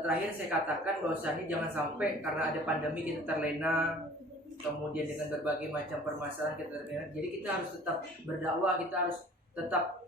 terakhir saya katakan bahwasannya jangan sampai karena ada pandemi kita terlena, kemudian dengan berbagai macam permasalahan kita terlena. Jadi kita harus tetap berdakwah, kita harus tetap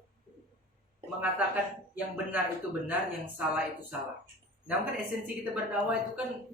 mengatakan yang benar itu benar, yang salah itu salah. Namun kan esensi kita berdakwah itu kan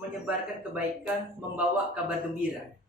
menyebarkan kebaikan, membawa kabar gembira.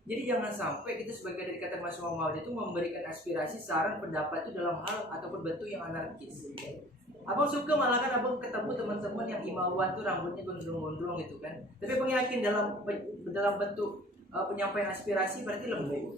Jadi jangan sampai kita sebagai dari Ikatan Mahasiswa Muhammadiyah itu memberikan aspirasi, saran, pendapat itu dalam hal ataupun bentuk yang anarkis. Abang suka malah kan abang ketemu teman-teman yang imauan tuh rambutnya gondrong-gondrong gitu kan. Tapi abang yakin dalam bentuk penyampaian aspirasi berarti lembut,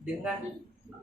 dengan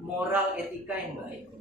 moral etika yang baik,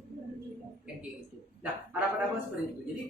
kan kayak gitu. Nah harapan abang seperti itu. Jadi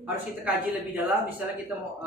harus kita kaji lebih dalam. Misalnya kita mau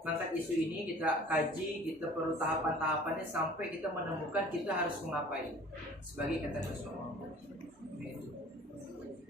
mengangkat isu ini, kita kaji, kita perlu tahapan-tahapannya sampai kita menemukan kita harus mengapain sebagai Ikatan Mahasiswa Muhammadiyah.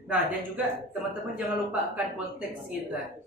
Nah dan juga teman-teman jangan lupakan konteks kita.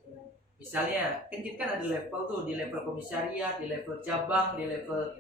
Misalnya kan kita kan ada level tuh, di level komisariat, di level cabang, di level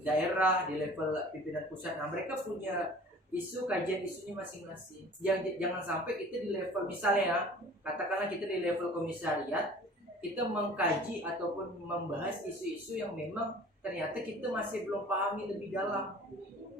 daerah, di level pimpinan pusat. Nah mereka punya isu, kajian isunya masing-masing. Jangan sampai kita di level, misalnya katakanlah kita di level komisariat, kita mengkaji ataupun membahas isu-isu yang memang ternyata kita masih belum pahami lebih dalam,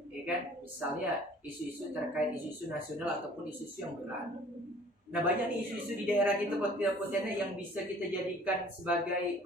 ya kan? Misalnya isu-isu terkait isu-isu nasional ataupun isu-isu yang berat. Nah banyak nih isu-isu di daerah kita potensialnya yang bisa kita jadikan sebagai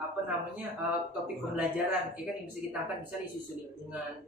topik pembelajaran, ya kan, yang bisa kita angkat, misalnya isu-isu lingkungan,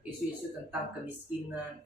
isu-isu tentang kemiskinan,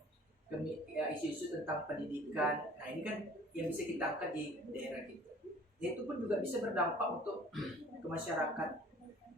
isu-isu tentang pendidikan. Nah ini kan yang bisa kita angkat di daerah kita. Itu pun juga bisa berdampak untuk ke masyarakat.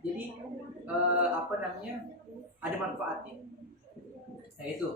Jadi ada manfaatnya. Nah itu.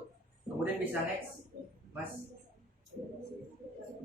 Kemudian bisa next, Mas.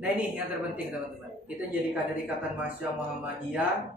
Nah ini yang terpenting teman-teman. Kita jadi kader Ikatan Mahasiswa Muhammadiyah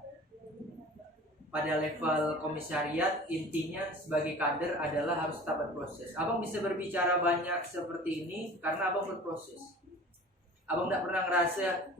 pada level komisariat, intinya sebagai kader adalah harus tetap berproses. Abang bisa berbicara banyak seperti ini karena abang berproses. Abang tidak pernah ngerasa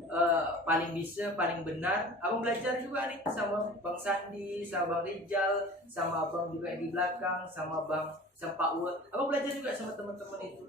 paling bisa, paling benar. Abang belajar juga nih sama Bang Sandi, sama Bang Rijal, sama abang juga yang di belakang, sama Bang Pak Uwe. Abang belajar juga sama teman-teman itu,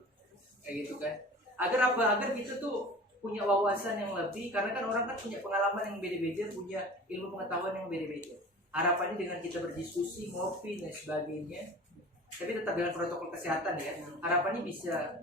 kayak gitu kan. Agar kita tuh punya wawasan yang lebih, karena kan orang kan punya pengalaman yang beda-beda, punya ilmu pengetahuan yang beda-beda. Harapannya dengan kita berdiskusi, ngopi dan sebagainya, tapi tetap dengan protokol kesehatan ya, harapannya bisa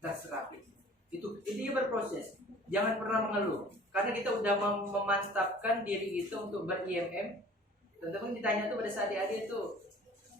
terserap. Itu berproses. Jangan pernah mengeluh. Karena kita udah memantapkan diri kita untuk ber-IMM. Teman-teman ditanya tuh pada saat adik-adik itu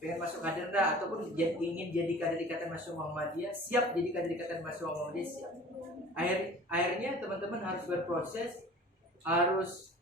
pengen masuk kader enggak, ataupun ingin jadi kader Ikatan Mahasiswa Muhammadiyah, siap jadi kader Ikatan Mahasiswa Muhammadiyah, siap. Akhirnya teman-teman harus berproses, harus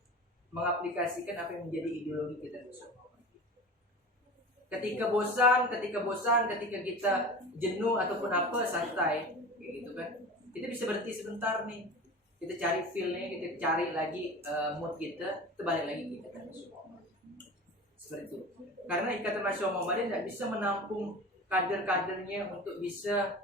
mengaplikasikan apa yang menjadi ideologi kita. Ketika bosan, ketika kita jenuh ataupun apa, santai, kayak gitu kan. Kita bisa berhenti sebentar nih. Kita cari feel-nya, kita cari lagi mood kita balik lagi kita kan. Seperti itu. Karena Ikatan Mahasiswa Muhammadiyah tidak bisa menampung kader-kadernya untuk bisa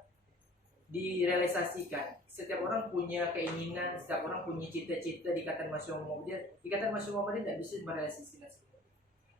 direalisasikan. Setiap orang punya keinginan, setiap orang punya cita-cita di Ikatan Mahasiswa Muhammadiyah. Ikatan Mahasiswa Muhammadiyah tidak bisa merealisasikan.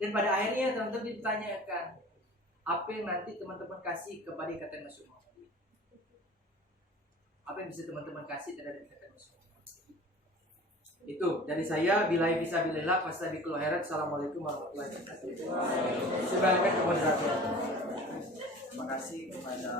Dan pada akhirnya teman-teman ditanyakan, apa yang nanti teman-teman kasih kepada Ikatan Mahasiswa Muhammadiyah? Apa yang bisa teman-teman kasih terhadap Ikatan Mahasiswa Muhammadiyah? Itu dari saya. Billahi fisabilillah, fastabiqul khairat. Assalamualaikum warahmatullahi wabarakatuh. Sebaliknya ke moderator. Terima kasih kepada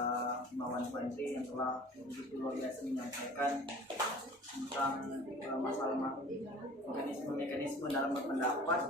Imawan Bante yang telah begitu luar biasa menyampaikan tentang masalah mekanisme dalam berpendapat.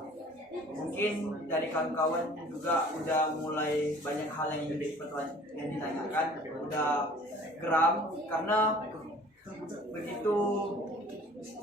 Mungkin dari kawan-kawan juga udah mulai banyak hal yang ditanyakan, udah geram karena begitu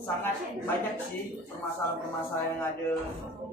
sangat banyak sih permasalahan-permasalahan yang ada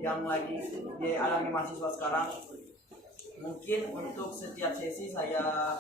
yang lagi dialami mahasiswa sekarang. Mungkin untuk setiap sesi saya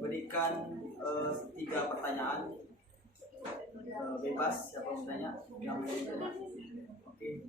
berikan 3 pertanyaan, bebas siapa yang bertanya, yang bertanya. Oke.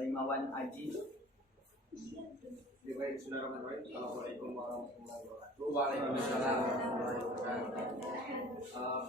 Imawan Aji. Baik, Bismillahirrahmanirrahim. Assalamualaikum warahmatullahi wabarakatuh. Waalaikumsalam warahmatullahi wabarakatuh.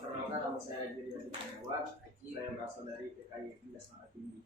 Perkenalkan, nama saya Jadi Adi Kurniawan. Saya berasal dari PKI Indah Semangat Tinggi.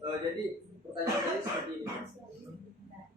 Jadi pertanyaan saya seperti ini.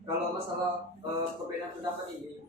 Kalau masalah perbedaan pendapat ini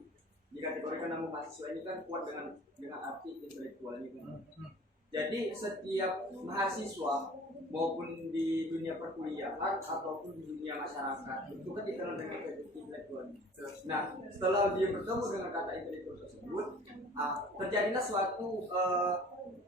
dikategorikan nama mahasiswa ini kan kuat dengan arti intelektual ini kan. Jadi setiap mahasiswa maupun di dunia perkuliahan ataupun di dunia masyarakat itu kan dikenal dengan intelektual. Nah, setelah dia bertemu dengan kata intelektual tersebut, terjadilah suatu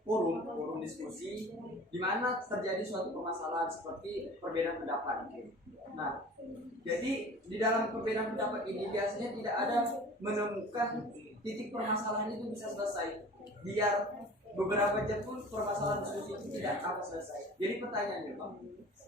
forum diskusi di mana terjadi suatu permasalahan seperti perbedaan pendapat. Nah, jadi di dalam perbedaan pendapat ini biasanya tidak ada menemukan titik permasalahan itu bisa selesai. Biar beberapa jam pun permasalahan diskusi itu tidak akan selesai. Jadi pertanyaannya, Pak,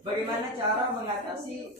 bagaimana cara mengatasi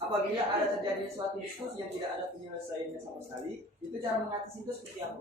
apabila ada terjadi suatu diskusi yang tidak ada penyelesaiannya sama sekali? Itu cara mengatasi itu seperti apa?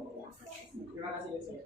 Terima kasih.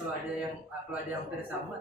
Kalau ada yang bersama,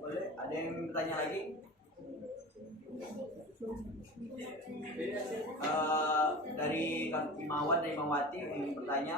Boleh, ada yang bertanya lagi? Dari Kang Imawan dan Imawati yang bertanya,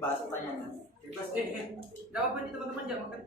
bahas pertanyaannya. Gak apa nih teman-teman, jangan makan.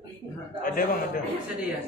Ada bang, ada. Sedih ya.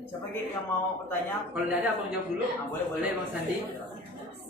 Siapa lagi yang mau bertanya? Kalau tidak ada, abang jawab dulu. Boleh Bang Sandi.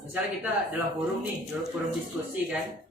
Misalnya kita dalam forum nih, forum diskusi kan,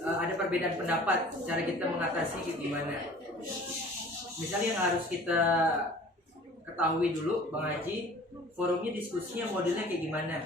ada perbedaan pendapat, cara kita mengatasi gimana. Misalnya yang harus kita ketahui dulu, Bang Haji, forumnya diskusinya modelnya kayak gimana.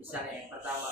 Misalnya yang pertama,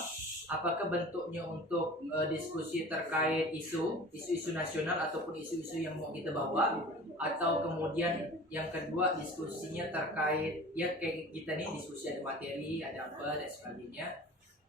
apakah bentuknya untuk diskusi terkait isu-isu nasional ataupun isu-isu yang mau kita bawa, atau kemudian yang kedua diskusinya terkait ya kayak kita nih diskusi ada materi, ada apa dan sebagainya,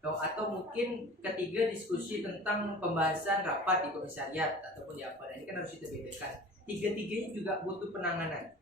atau mungkin ketiga diskusi tentang pembahasan rapat di komisariat ataupun di apa. Dan ini kan harus kita bedakan. Tiga-tiganya juga butuh penanganan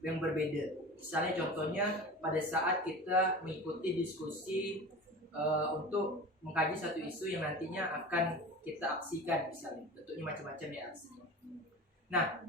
yang berbeda. Misalnya contohnya pada saat kita mengikuti diskusi untuk mengkaji satu isu yang nantinya akan kita aksikan, misalnya bentuknya macam-macam ya aksinya. Nah,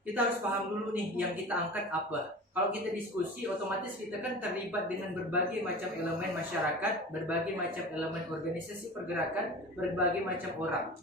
kita harus paham dulu nih yang kita angkat apa. Kalau kita diskusi, otomatis kita kan terlibat dengan berbagai macam elemen masyarakat, berbagai macam elemen organisasi pergerakan, berbagai macam orang.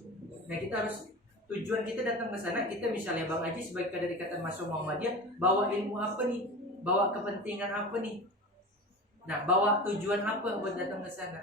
Nah, kita harus, tujuan kita datang ke sana, kita misalnya Bang Haji sebagai kader Ikatan Mahasiswa Muhammadiyah, bawa ilmu apa nih? Bawa kepentingan apa nih? Nah, bawa tujuan apa buat datang ke sana?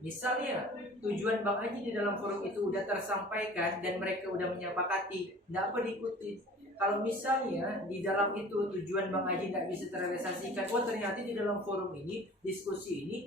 Misalnya tujuan Bang Haji di dalam forum itu udah tersampaikan dan mereka udah menyepakati, nggak apa diikuti. kalau misalnya di dalam itu tujuan Bang Haji tidak bisa terrealisasikan, oh ternyata di dalam forum ini, diskusi ini,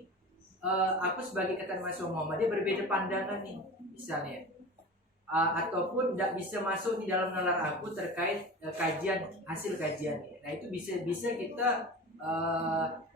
aku sebagai ketua mahasiswa Muhammadiyah berbeda pandangan nih, misalnya. Ataupun tidak bisa masuk di dalam nalar aku terkait hasil kajiannya. Nah itu bisa kita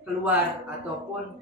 keluar ataupun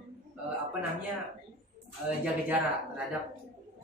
jaga jarak terhadap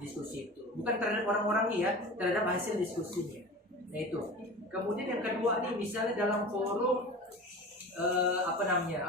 diskusi itu. Bukan terhadap orang-orang ya, terhadap hasil diskusinya. Nah itu. Kemudian yang kedua nih, misalnya dalam forum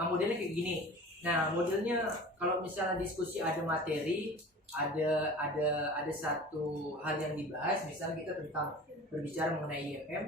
modelnya kayak gini. Nah modelnya kalau misalnya diskusi ada materi, ada satu hal yang dibahas, misalnya kita tentang berbicara mengenai IMM.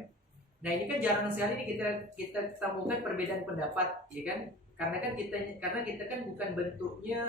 Nah ini kan jarang sekali nih kita temukan perbedaan pendapat, ya kan? Karena kita kan bukan bentuknya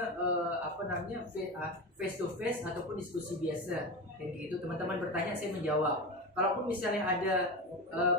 face to face ataupun diskusi biasa, kayak gitu. Teman-teman bertanya, saya menjawab. Kalaupun misalnya ada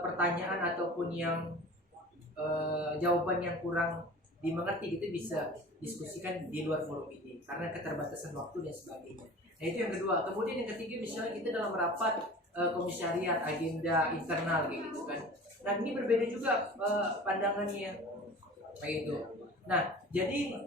pertanyaan ataupun yang jawaban yang kurang dimengerti, kita bisa diskusikan di luar forum ini karena keterbatasan waktu dan sebagainya. Nah itu yang kedua. Kemudian yang ketiga, misalnya kita dalam rapat komisariat, agenda internal gitu kan. Nah ini berbeda juga pandangannya kayak gitu. Nah jadi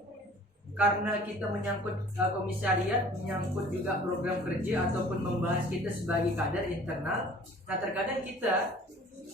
karena kita menyangkut komisariat, menyangkut juga program kerja ataupun membahas kita sebagai kader internal. Nah terkadang kita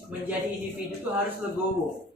menjadi individu itu harus legowo.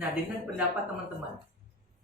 Nah dengan pendapat teman-teman.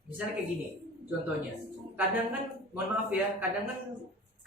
Misalnya kayak gini, contohnya. Kadang kan, mohon maaf ya, kadang kan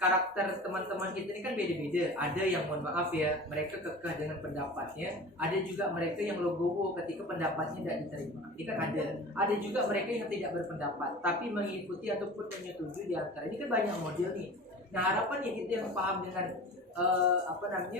karakter teman-teman kita ini kan beda-beda. Ada yang mohon maaf ya, mereka kekeh dengan pendapatnya. Ada juga mereka yang legowo ketika pendapatnya tidak diterima. Ini kan ada. Ada juga mereka yang tidak berpendapat, tapi mengikuti ataupun menyetujui di antara. Ini kan banyak model nih. Nah harapannya kita yang paham dengan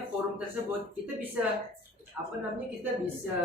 forum tersebut, kita bisa kita bisa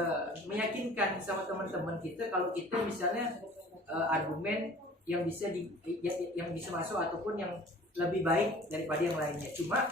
meyakinkan sama teman-teman kita kalau kita misalnya argumen yang bisa masuk ataupun yang lebih baik daripada yang lainnya. Cuma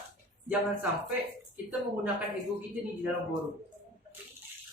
jangan sampai kita menggunakan ego kita di dalam forum.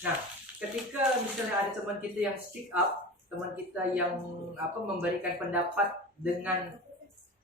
Nah, ketika misalnya ada teman kita yang speak up, teman kita yang memberikan pendapat dengan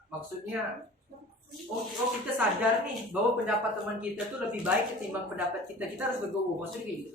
maksudnya kita sadar nih bahwa pendapat teman kita tuh lebih baik ketimbang pendapat kita harus bergowo, maksudnya kayak gitu.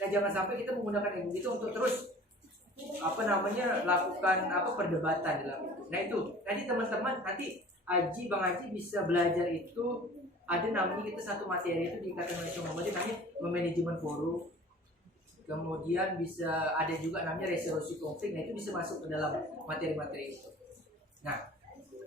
Nah jangan sampai kita menggunakan ego itu untuk terus lakukan perdebatan dalam itu. Nah itu nanti teman-teman, Bang Haji bisa belajar itu, ada namanya kita satu materi itu di Ikatan Mahasiswa Muhammadiyah namanya manajemen forum. Kemudian bisa ada juga namanya resolusi konflik. Nah itu bisa masuk ke dalam materi-materi itu. Nah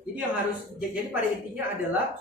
jadi pada intinya adalah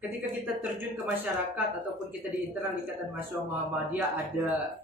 ketika kita terjun ke masyarakat ataupun kita di internal Ikatan Mahasiswa Muhammadiyah ada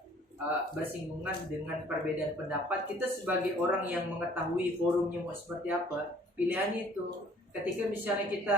bersinggungan dengan perbedaan pendapat, kita sebagai orang yang mengetahui forumnya mau seperti apa, pilihannya itu ketika misalnya kita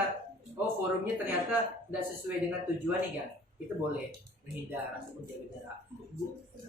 forumnya ternyata tidak sesuai dengan tujuan nih kan, kita boleh menghindar ataupun jaga jarak.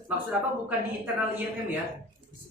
Maksud apa? Bukan di internal IMM ya,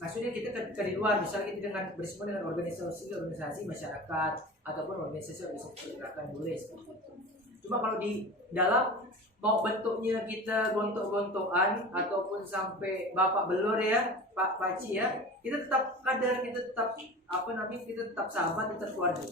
maksudnya kita ke di luar, misalnya kita dengan bersama dengan organisasi masyarakat ataupun organisasi gerakan boleh seperti itu. Cuma kalau di dalam mau bentuknya kita gontok-gontokan ataupun sampai bapak belur ya, Pak Paci ya, kita tetap kader, kita tetap kita tetap sahabat, tetap keluarga.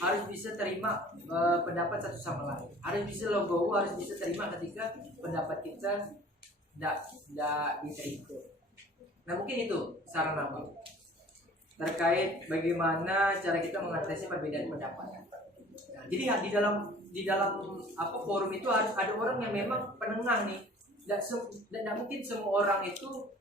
Harus bisa terima pendapat satu sama lain. Harus bisa logo, harus bisa terima ketika pendapat kita tidak diterima. Nah mungkin itu saran abang terkait bagaimana cara kita mengatasi perbedaan pendapat. Nah, jadi di dalam forum itu harus ada orang yang memang penengah nih. Tidak mungkin semua orang itu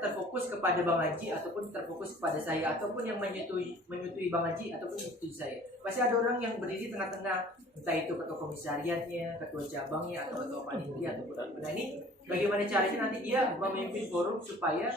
terfokus kepada Bang Haji ataupun terfokus kepada saya ataupun yang menyetujui Bang Haji ataupun menyetujui saya. Pasti ada orang yang berdiri tengah-tengah, entah itu ketua komisariatnya, ketua cabangnya atau ketua panitia ataupun apa. Nah ini bagaimana caranya nanti dia memimpin forum supaya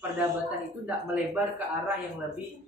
perdebatan itu tidak melebar ke arah yang lebih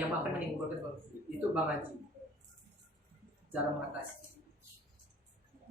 yang akan menimbulkan konflik. Itu Bang Haji cara mengatasi.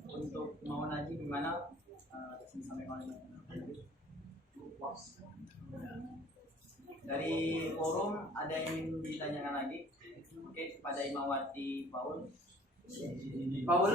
Untuk mau Haji gimana? Sampai dari forum ada yang ingin ditanyakan lagi? Oke, kepada Imawati Paul. Paul.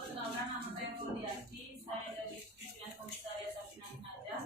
Perkenalkan, nama saya Mulyati, saya dari pimpinan Komisariat Sabina Naja.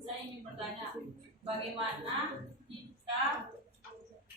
Saya ingin bertanya, bagaimana kita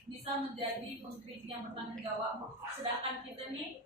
bisa bisa menjadi pengkritik yang bertanggung jawab. Sedangkan kita nih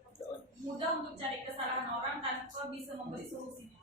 mudah untuk cari kesalahan orang tanpa bisa memberi solusinya.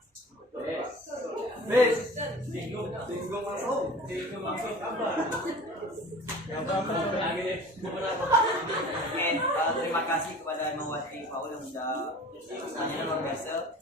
Singgung langsung. Lagi deh. Oke, terima kasih kepada Mawati Paul yang sudah bertanya luar biasa.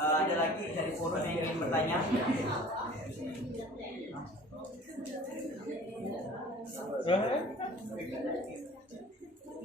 Ada lagi dari forum yang ingin bertanya?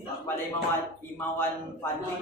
Kepada Imawan Fadli.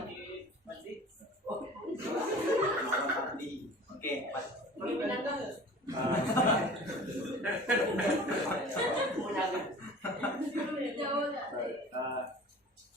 Oh, Imawan Fadli. Oke,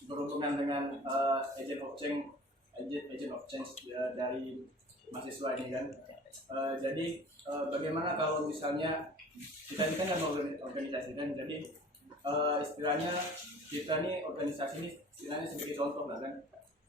berhubungan dengan agent of change dari mahasiswa ini kan. Jadi bagaimana kalau misalnya kita ini kan yang organisasi kan, jadi istilahnya kita nih organisasi ini istilahnya sebagai contoh lah kan,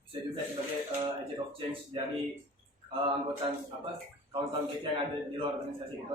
bisa juga sebagai agent of change dari anggota kawan-kawan kita yang ada di luar organisasi itu.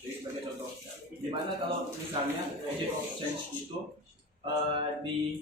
Jadi sebagai contoh, gimana kalau misalnya agent of change itu di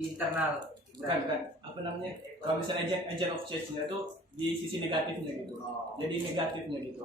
internal. bukan apa namanya, kalau misalnya agent of change-nya itu di sisi negatifnya gitu. Jadi negatifnya gitu.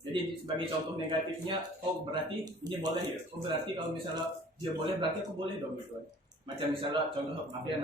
Jadi sebagai contoh negatifnya, oh berarti ini boleh ya, oh berarti kalau misalnya dia boleh berarti aku boleh dong gitu. Macam misalnya contoh mafia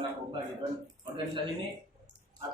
narkoba gitu kan, organisasi ini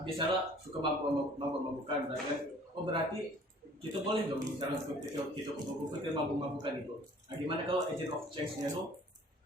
misalnya suka mampu-mampukan kan, oh berarti kita boleh dong misalnya untuk kita mampu-mampukan gitu. Nah gimana kalau agent of change-nya tuh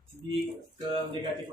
di ke negatif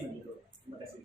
gitu. Terima kasih.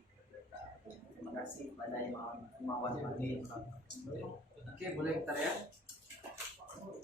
terima kasih kepada Imawan Fadli. Oke, boleh bentar ya.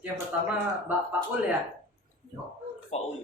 Yang pertama Paul ya. Paul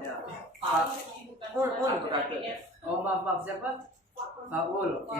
ya. Paul. Oh maaf siapa? Paul. Oke.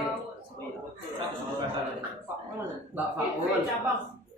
Paul.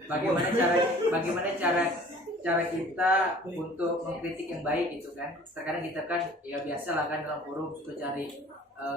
Bagaimana cara kita untuk mengkritik yang baik gitu kan. Terkadang kita kan ya biasa lah kan dalam forum suka cari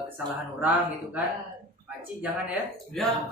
kesalahan orang gitu kan. Pakcik jangan ya. Ya.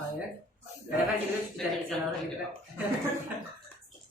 Kadang-kadang kita cari kesalahan orang gitu kan.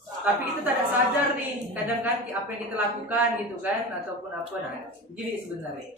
Tapi kita tidak sadar nih, kadang kan apa yang kita lakukan gitu kan, ataupun apa. Nah, jadi sebenarnya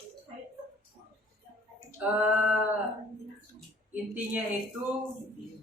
intinya itu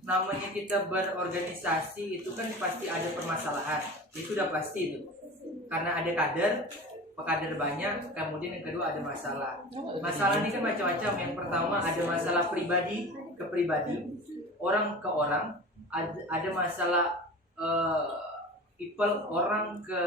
namanya kita berorganisasi itu kan pasti ada permasalahan, itu udah pasti itu. Karena ada kader banyak, kemudian yang kedua ada masalah. Masalah ini kan macam-macam. Yang pertama ada masalah pribadi ke pribadi, orang ke orang, ada masalah people orang ke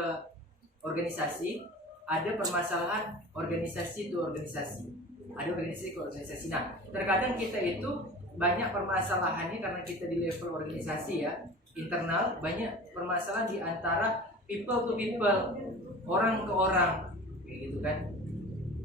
organisasi, ada permasalahan organisasi ke organisasi, ada organisasi ke organisasi. Nah, terkadang kita itu banyak permasalahannya karena kita di level organisasi ya, internal, banyak permasalahan di antara people to people, orang ke orang, kayak gitu kan.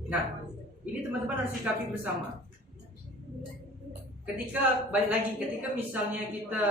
Nah, ini teman-teman harus sikapi bersama. Ketika misalnya kita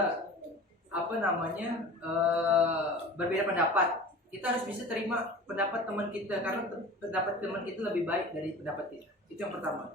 berbeda pendapat, kita harus bisa terima pendapat teman kita karena pendapat teman kita lebih baik dari pendapat kita. Itu yang pertama.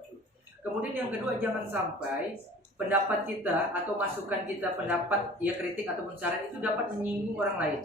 Kemudian yang kedua, jangan sampai pendapat kita atau masukan kita, pendapat ya kritik ataupun saran itu dapat menyinggung orang lain.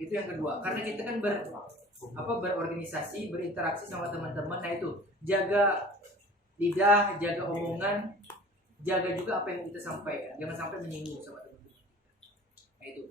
Itu yang kedua. Karena kita kan berorganisasi, berinteraksi sama teman-teman. Nah itu, jaga lidah, jaga omongan, jaga juga apa yang kita sampaikan. Jangan sampai menyinggung sama teman-teman. Nah itu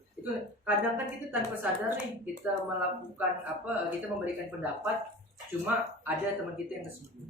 kadang kan kita tanpa sadar nih kita melakukan kita memberikan pendapat, cuma ada teman kita yang tersinggung.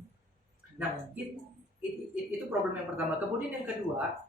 Nah itu problem yang pertama. Kemudian yang kedua,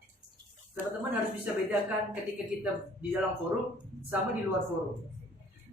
teman-teman harus bisa bedakan ketika kita di dalam forum sama di luar forum.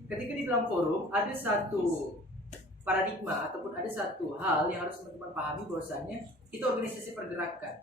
Ketika di dalam forum ada satu paradigma ataupun ada satu hal yang harus teman-teman pahami, bahwasanya kita organisasi pergerakan.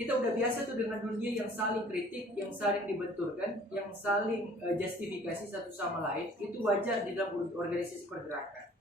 Kita udah biasa tuh dengan dunia yang saling kritik, yang saling dibenturkan, yang saling justifikasi satu sama lain. Itu wajar di dalam organisasi pergerakan.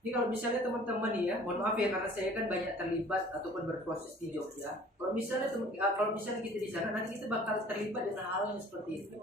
Ini kalau misalnya teman-teman nih ya, mohon maaf ya karena saya kan banyak terlibat ataupun berproses di Jogja. Kalau misalnya kita di sana, nanti kita bakal terlibat dengan hal yang seperti itu.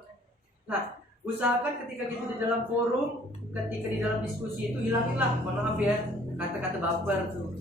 Nah, usahakan ketika kita di dalam forum, ketika di dalam diskusi itu hilanginlah, mohon maaf ya, kata-kata baper tuh.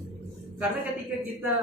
Karena ketika kita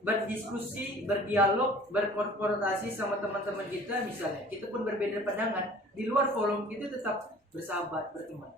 berdiskusi, berdialog, berkorporasi sama teman-teman kita, misalnya kita pun berbeda pandangan, di luar forum kita tetap bersahabat, berteman.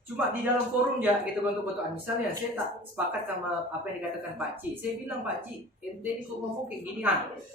Cuma di dalam forum ya kita bentuk-bentukan. Misalnya saya tak sepakat sama apa yang dikatakan Pak Ci. Saya bilang, Pak Ci, ente ini kok ngomong kayak gini.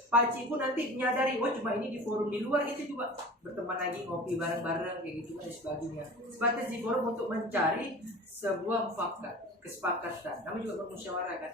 Pak Ci pun nanti menyadari, oh cuma ini di forum, di luar itu juga berteman lagi, ngopi bareng-bareng kayak gitu dan sebagainya. Sebatas di forum untuk mencari sebuah mufakat, kesepakatan. Namanya juga bermusyawarah kan.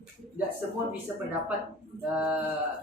Tidak semua bisa pendapat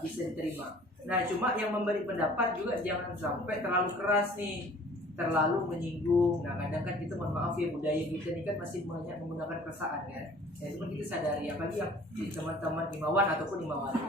bisa diterima. Nah cuma yang memberi pendapat juga jangan sampai terlalu keras nih, terlalu menyinggung. Nah kadang kan kita mohon maaf ya, budaya kita ini kan masih banyak menggunakan perasaan kan. Ya cuma kita sadari, apalagi yang teman-teman imawan ataupun imawati.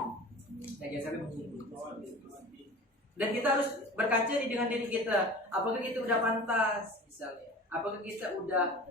Nah jangan sampai menyinggung. Dan kita harus berkaca nih dengan diri kita. Apakah kita udah pantas misalnya? Apakah kita udah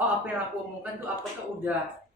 apa yang aku omongkan tuh apakah udah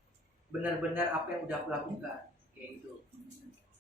benar-benar apa yang udah aku lakukan kayak gitu.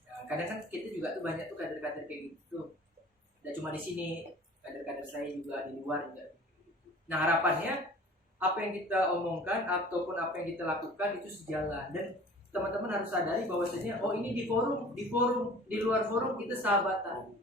Nah, kadang kan kita juga tuh banyak tuh kader-kader kayak gitu. Dan cuma di sini, kader-kader saya juga di luar juga. Nah harapannya apa yang kita omongkan ataupun apa yang kita lakukan itu sejalan, dan teman-teman harus sadari bahwasanya oh ini di forum, di luar forum kita sahabatan.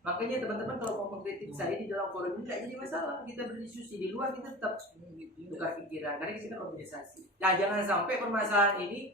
Makanya teman-teman kalau mau mengkritik saya di dalam forum ini tidak jadi masalah, kita berdiskusi. Di luar kita tetap tukar pikiran karena kita organisasi. Nah jangan sampai permasalahan ini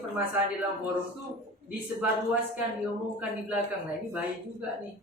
permasalahan di dalam forum tuh disebarluaskan, diomongkan di belakang. Nah ini bahaya juga nih.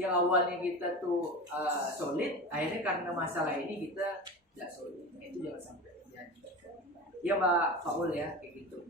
Yang awalnya kita tuh solid, akhirnya karena masalah ini kita tidak solid. Nah, itu jangan sampai terjadi. Ya Mbak Faul ya kayak gitu.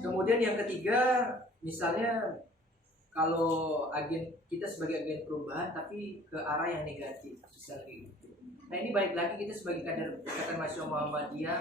Kemudian yang ketiga, misalnya kalau kita sebagai agen perubahan tapi ke arah yang negatif, misalnya gitu. Nah ini balik lagi kita sebagai kader Ikatan Mahasiswa Muhammadiyah,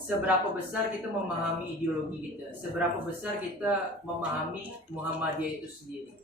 seberapa besar kita memahami ideologi kita, seberapa besar kita memahami Muhammadiyah itu sendiri,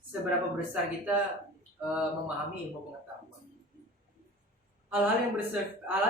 seberapa besar kita memahami ilmu pengetahuan. Hal-hal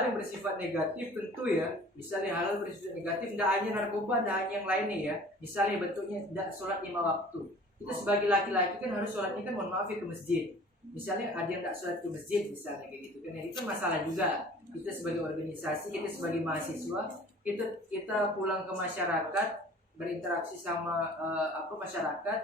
yang bersifat negatif tentu ya, misalnya hal-hal bersifat negatif tidak hanya narkoba, tidak hanya yang lainnya ya. Misalnya bentuknya tidak sholat 5 waktu. Kita sebagai laki-laki kan harus sholatnya kan mohon maaf ya ke masjid. Misalnya ada yang tidak sholat ke masjid misalnya kayak gitu kan, itu masalah juga. Kita sebagai organisasi, kita sebagai mahasiswa, kita pulang ke masyarakat, berinteraksi sama masyarakat,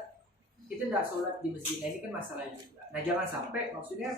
kita tidak sholat di masjid. Nah ini kan masalah juga. Nah jangan sampai, maksudnya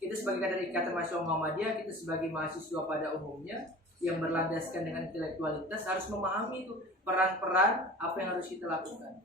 kita sebagai kader Ikatan Mahasiswa Muhammadiyah, kita sebagai mahasiswa pada umumnya yang berlandaskan dengan intelektualitas harus memahami itu peran-peran apa yang harus kita lakukan.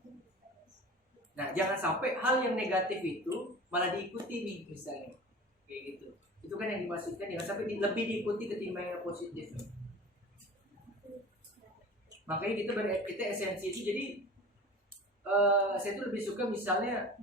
Nah, jangan sampai hal yang negatif itu malah diikuti nih misalnya. Kayak gitu. Itu kan yang dimaksudkan, jangan sampai lebih diikuti ketimbang yang positif. Makanya kita esensi itu, jadi saya tuh lebih suka misalnya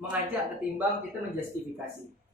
mengajak ketimbang kita menjustifikasi.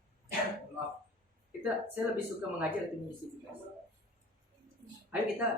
Maaf, saya lebih suka mengajak ketimbang menjustifikasi. Ayo kita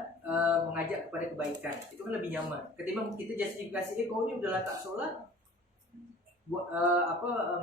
mengajak kepada kebaikan, itu kan lebih nyaman ketimbang kita justifikasi. Kau ini udah tak sholat,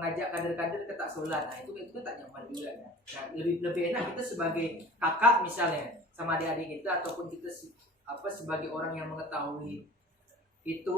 ngajak kader-kader ke tak sholat. Nah itu tak nyaman juga kan. Nah lebih enak kita sebagai kakak misalnya sama adik-adik kita, ataupun kita sebagai orang yang mengetahui itu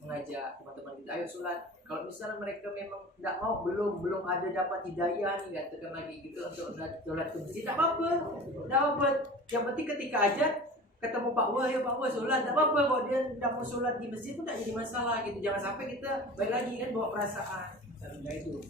mengajak teman-teman kita, ayo sholat. Kalau misalnya mereka memang tidak mau, belum ada dapat hidayah nih, katakan lagi gitu untuk sholat ke masjid, tidak apa-apa. Yang penting ketika ajat ketemu Pak Wah, ya Pak Wah sholat, tidak apa-apa. Kalau dia tidak mau sholat di masjid pun tidak jadi masalah gitu. Jangan sampai kita balik lagi kan bawa perasaan. Nah itu.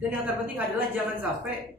Dan yang terpenting adalah jangan sampai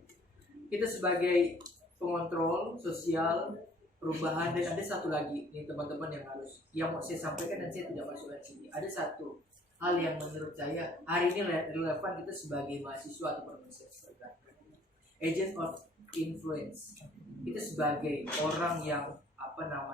kita sebagai pengontrol sosial perubahan. Dan ada satu lagi nih teman-teman yang mau saya sampaikan, dan saya tidak masuk ke sini. Ada satu hal yang menurut saya hari ini relevan kita sebagai mahasiswa atau organisasi pergerakan, agent of influence. Kita sebagai orang yang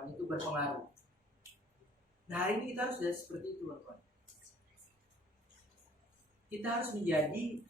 itu berpengaruh. Nah hari ini kita harus jadi seperti itu, teman-teman. Kita harus menjadi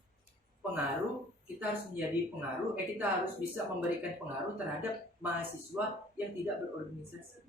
pengaruh. Kita harus bisa memberikan pengaruh terhadap mahasiswa yang tidak berorganisasi.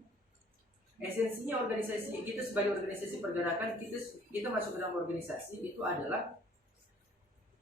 Esensinya organisasi kita sebagai organisasi pergerakan, kita masuk ke dalam organisasi itu adalah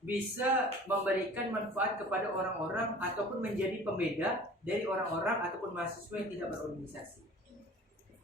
bisa memberikan manfaat kepada orang-orang ataupun menjadi pembeda dari orang-orang ataupun mahasiswa yang tidak berorganisasi.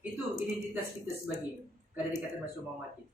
Itu identitas kita sebagai kader Ikatan Mahasiswa Muhammadiyah.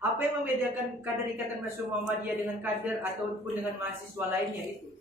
Apa yang membedakan kader Ikatan Mahasiswa Muhammadiyah dengan kader ataupun dengan mahasiswa lainnya itu?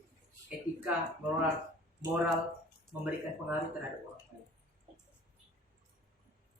etika, moral memberikan pengaruh terhadap orang lain.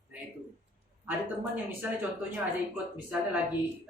Nah itu. Ada teman yang misalnya contohnya ada ikut misalnya lagi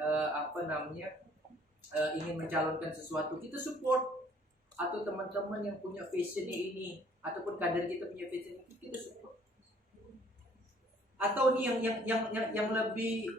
ingin mencalonkan sesuatu, kita support. Atau teman-teman yang punya passionnya ini ataupun kader kita punya passion itu, kita support. Atau nih yang lebih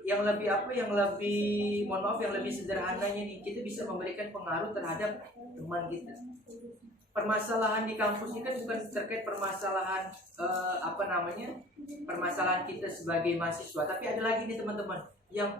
mohon maaf, yang lebih sederhananya nih, kita bisa memberikan pengaruh terhadap teman kita. Permasalahan di kampus ini kan bukan terkait permasalahan permasalahan kita sebagai mahasiswa, tapi ada lagi nih teman-teman yang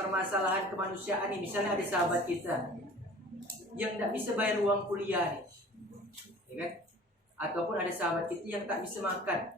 permasalahan kemanusiaan nih. Misalnya ada sahabat kita yang tidak bisa bayar uang kuliah nih, ya kan? Ataupun ada sahabat kita yang tak bisa makan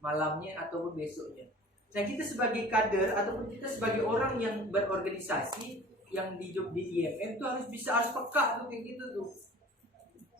malamnya ataupun besoknya. Nah kita sebagai kader ataupun kita sebagai orang yang berorganisasi yang di IMM itu harus peka tuh kayak gitu tuh.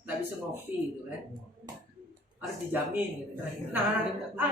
Tak bisa ngopi gitu kan, harus dijamin gitu. Nah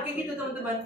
kayak gitu teman-teman,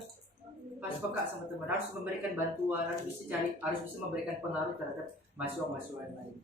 harus peka sama teman, harus memberikan bantuan, harus bisa memberikan pengaruh terhadap mahasiswa yang lain.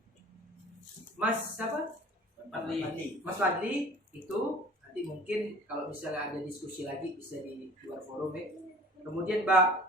Mas Fadli itu nanti mungkin kalau misalnya ada diskusi lagi bisa di luar forum ya. Kemudian Pak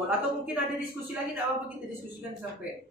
Ul, atau mungkin ada diskusi lagi, tidak apa-apa, kita diskusikan sampai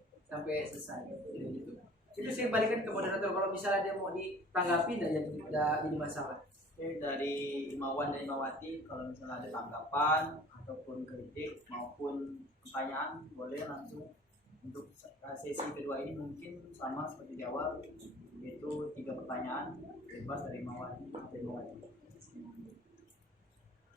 selesai gitu. Itu saya balikan ke moderator kalau misalnya ada mau ditanggapi tidak jadi masalah. Oke, dari Imawan dan Imawati, kalau misalnya ada tanggapan ataupun kritik maupun pertanyaan, boleh langsung. Untuk sesi kedua ini mungkin sama seperti di awal, yaitu 3 pertanyaan bebas dari Imawan dan Imawati.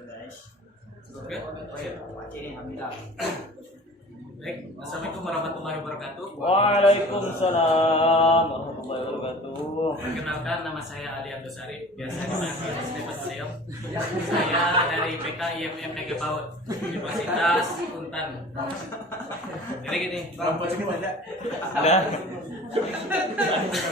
Guys, Pak Cini, Hamidah. Baik, assalamualaikum warahmatullahi wabarakatuh. Waalaikumsalam warahmatullahi wabarakatuh. Perkenalkan, nama saya Ali Abdusari, biasa dipanggil Stefan Leo. Saya dari PK IMM Negeri PAUD, Universitas Untan. Jadi gini, Ada.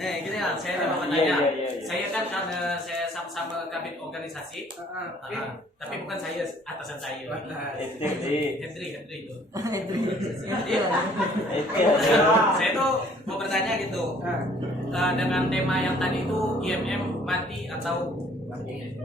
gini ya, saya mau tanya. Iya. Saya kan karena saya sama-sama kabin organisasi, tapi bukan saya, atasan saya. Hendri itu. Jadi, saya tuh mau bertanya gitu, dengan tema yang tadi itu IMM mati atau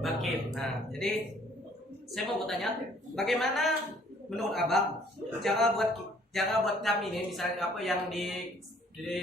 bangkit. Nah, jadi saya mau bertanya, bagaimana menurut abang cara buat kami nih, misalnya yang di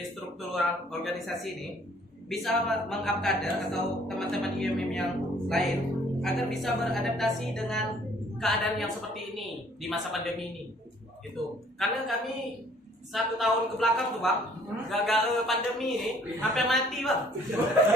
struktur organisasi ini bisa meng-up kader atau teman-teman IMM yang lain agar bisa beradaptasi dengan keadaan yang seperti ini di masa pandemi ini, gitu. Karena kami 1 tahun ke belakang tuh bang, gara-gara pandemi ini hampir mati bang.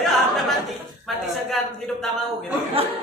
Ya hampir mati segan, hidup tak mau gitu.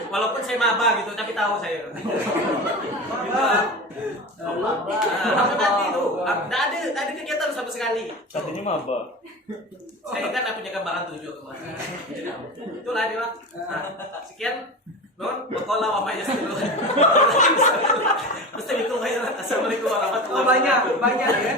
Walaupun saya maba gitu, tapi tahu saya. Hampir mati tuh, tak ada kegiatan sama sekali. Katanya maba. Saya kan punya gambaran 7 kemarin. Itulah dia bang. Sekian. Non, berkola sama aja dulu. Mesti itu bayar. Assalamualaikum warahmatullahi wabarakatuh. Banyak ya.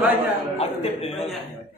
Banyak. Aktif deh. Banyak.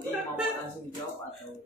Ini mau langsung dijawab atau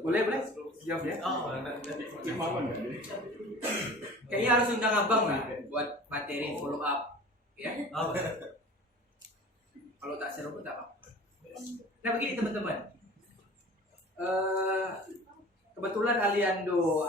Boleh jawab ya. Oh, nanti. Kayaknya harus undang abang lah buat materi follow up ya. Oh, Kalau tak seru pun tak apa. Nah begini teman-teman, kebetulan Aliando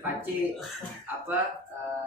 Pace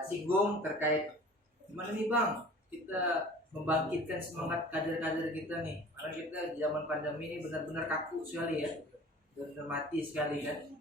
singgung terkait gimana nih bang kita membangkitkan semangat kader-kader kita nih, karena kita di zaman pandemi ini benar-benar kaku sekali ya, benar-benar mati sekali kan.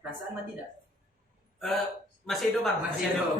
Perasaan mati tidak? masih hidup bang, masih hidup.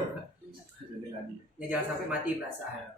Ya jangan sampai mati perasaan.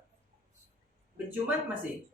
Penciuman masih?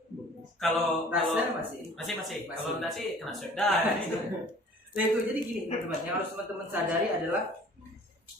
Kalau Rasa masih? masih. Kalau enggak sih kena swab dah. Nah itu jadi gini teman-teman, yang harus teman-teman sadari adalah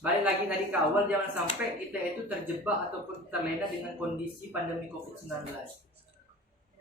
balik lagi tadi ke awal, jangan sampai kita itu terjebak ataupun terlena dengan kondisi pandemi COVID-19.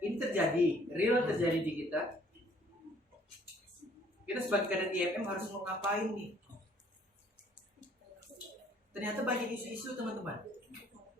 Ini terjadi, real terjadi di kita. Kita sebagai kader IMM harus mau ngapain nih? Ternyata banyak isu-isu teman-teman.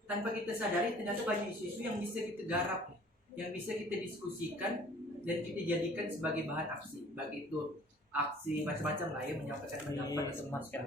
Tanpa kita sadari ternyata banyak isu-isu yang bisa kita garap, yang bisa kita diskusikan dan kita jadikan sebagai bahan aksi. Baik itu aksi macam-macam lah ya, menyampaikan pendapat atau masukan.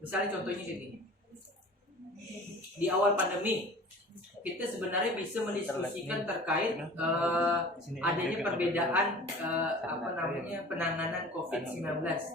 Misalnya contohnya kayak gini. di awal pandemi kita sebenarnya bisa mendiskusikan terkait adanya perbedaan penanganan COVID-19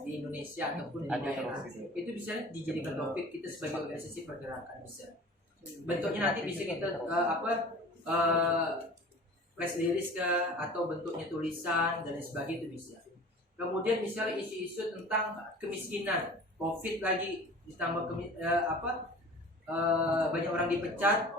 di Indonesia ataupun di daerah. Itu bisa dijadikan topik kita sebagai organisasi pergerakan bisa. Bentuknya nanti bisa kita press release atau bentuknya tulisan dan lain sebagainya itu bisa. Kemudian misalnya isu-isu tentang kemiskinan, COVID lagi ditambah banyak orang dipecat,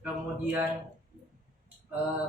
kemudian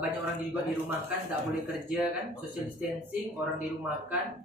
banyak orang juga dirumahkan, tak boleh kerja kan, social distancing, orang dirumahkan.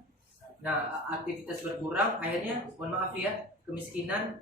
Nah, aktivitas berkurang, akhirnya mohon maaf ya, kemiskinan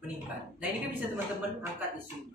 meningkat. Nah, ini kan bisa teman-teman angkat isu.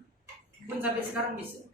Pun sampai sekarang bisa.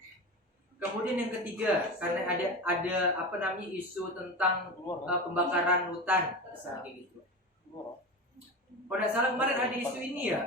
Kemudian yang ketiga, karena ada isu tentang pembakaran hutan, misalnya kayak gitu. Kalau tidak salah kemarin ada isu ini ya,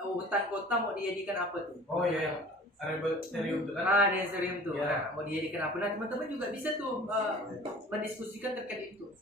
hutan kota mau dijadikan apa tuh? Oh iya, Arborium tuh kan? Arborium tuh. Ya. Nah, mau dijadikan apa? Nah, teman-teman juga bisa tuh mendiskusikan terkait itu.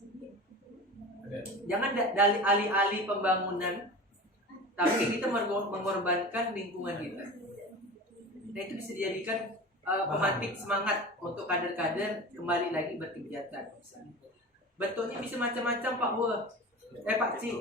Jangan dari alih-alih pembangunan, tapi kita mengorbankan lingkungan kita. Nah, itu bisa dijadikan pemantik semangat untuk kader-kader kembali lagi berkegiatan. Bentuknya bisa macam-macam Pak Ci.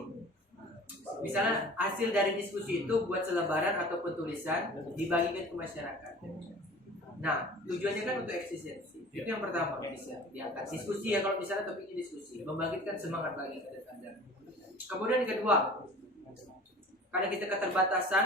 Misalnya hasil dari diskusi itu buat selebaran ataupun tulisan dibagikan ke masyarakat. Nah, tujuannya kan untuk eksistensi. Itu yang pertama bisa diangkat. Diskusi ya, kalau misalnya topiknya diskusi, membangkitkan semangat lagi kader-kader. Kemudian yang kedua, karena kita keterbatasan,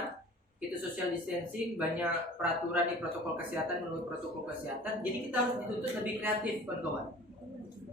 kita social distancing, banyak peraturan di protokol kesehatan menurut protokol kesehatan, jadi kita harus dituntut lebih kreatif kawan-kawan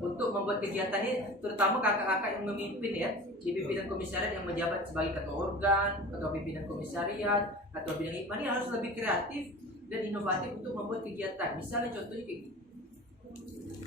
untuk membuat kegiatan ini, terutama kakak-kakak yang memimpin ya di pimpinan komisariat yang menjabat sebagai ketua organ, ketua pimpinan komisariat, atau bidang hikmah, ini harus lebih kreatif dan inovatif untuk membuat kegiatan. Misalnya contohnya kayak gini,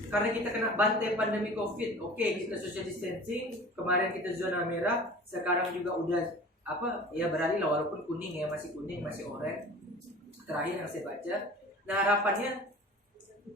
karena kita kena bantai pandemi COVID, oke, kita social distancing, kemarin kita zona merah, sekarang juga udah beralih lah, walaupun kuning ya, masih kuning, masih oranye terakhir yang saya baca. Nah, harapannya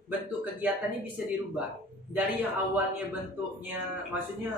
bentuk kegiatannya bisa dirubah dari yang awalnya bentuknya, maksudnya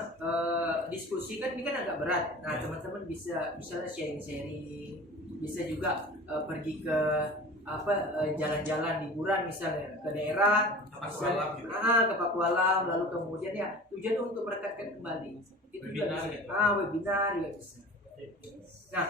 diskusi kan, ini kan agak berat. Nah, teman-teman bisa misalnya sharing-sharing, bisa juga pergi ke jalan-jalan liburan misalnya ke daerah, ke Pakualam, lalu kemudian ya tujuan untuk merekatkan kembali. Itu juga bisa. Webinar juga bisa. Nah,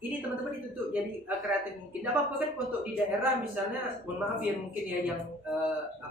ini teman-teman ditutup jadi kreatif mungkin. Tidak apa-apa kan untuk di daerah misalnya, mohon maaf ya mungkin ya yang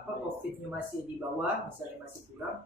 COVID-nya masih di bawah, misalnya masih kurang.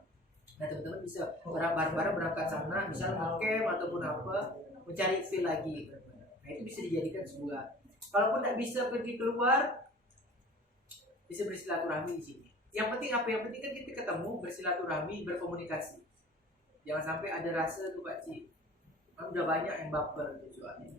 Nah, teman-teman bisa bareng-bareng berangkat sana, misalnya ngecamp ataupun mencari feel lagi. Nah, itu bisa dijadikan sebuah. Kalaupun tidak bisa pergi keluar, bisa bersilaturahmi di sini. Yang penting apa? Yang penting kan kita ketemu, bersilaturahmi, berkomunikasi. Jangan sampai ada rasa tuh Pak Ci, kan udah banyak yang baper tuh soalnya.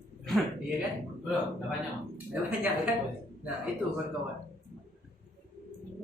Iya kan? Udah banyak. Udah banyak kan? Nah, itu kawan-kawan.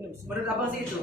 Menurut abang sih itu.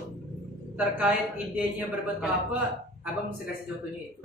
Terkait idenya berbentuk apa, abang bisa kasih contohnya itu.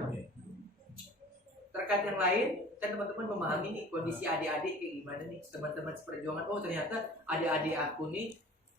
Terkait yang lain, kan teman-teman memahami nih kondisi adik-adik kayak gimana nih, teman-teman seperjuangan. Oh, ternyata adik-adik aku nih,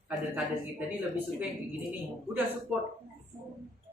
kader-kader kita nih lebih suka yang kayak gini nih. Udah support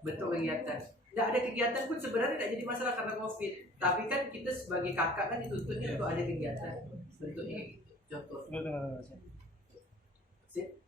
bentuk kegiatan. Tidak ada kegiatan pun sebenarnya tidak jadi masalah karena COVID. Tapi kan kita sebagai kakak kan dituntutnya untuk ada kegiatan. Bentuknya kayak gitu. Contoh. Sip.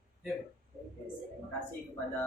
Terima kasih kepada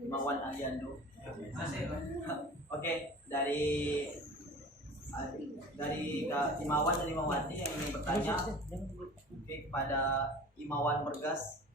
Imawan Aliando. Oke, dari Kak Imawan dan Imawati yang ingin bertanya, oke, kepada Imawan Bergas.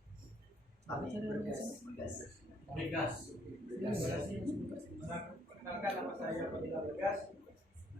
Perkenalkan, nama saya Fadila Bergas.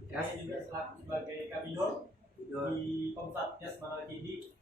Saya juga sebagai kabidor di Komsatgas Manalkindi.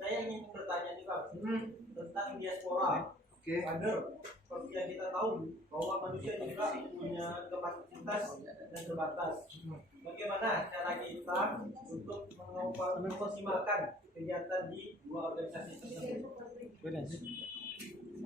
Saya ingin bertanya nih Pak tentang diaspora. Kader, seperti yang kita tahu bahwa manusia juga punya kapasitas dan terbatas. Bagaimana cara kita untuk mengoptimalkan kegiatan di dua organisasi tersebut? Sekian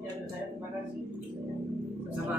dari saya, terima kasih. Sama.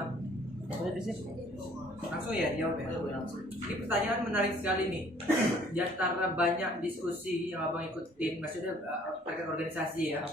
Langsung ya jawab ya. Ini pertanyaan menarik sekali nih. Di antara banyak diskusi yang abang ikutin, maksudnya terkait organisasi ya.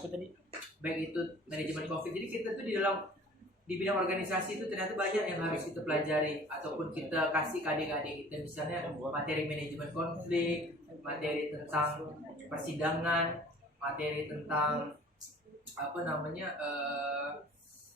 Baik itu manajemen COVID. Jadi kita tuh di di bidang organisasi itu ternyata banyak yang harus kita pelajari ataupun kita kasih ke adik-adik kita, misalnya materi manajemen konflik, materi tentang persidangan, materi tentang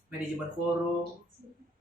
manajemen forum,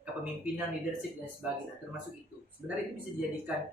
kepemimpinan, leadership dan sebagainya, termasuk itu. Sebenarnya itu bisa dijadikan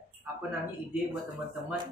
ide buat teman-teman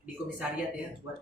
di komisariat ya, buat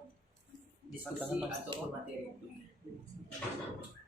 diskusi ataupun materi itu.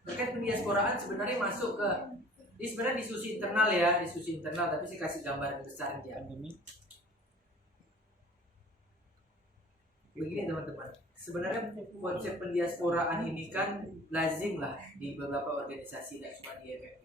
Terkait pendiasporaan sebenarnya masuk ke ini sebenarnya diskusi internal, tapi saya kasih gambaran besar aja. Begini teman-teman, sebenarnya konsep pendiasporaan ini kan lazim lah di beberapa organisasi, tidak cuma di IMF.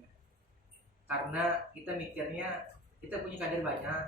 Karena kita mikirnya kita punya kader banyak,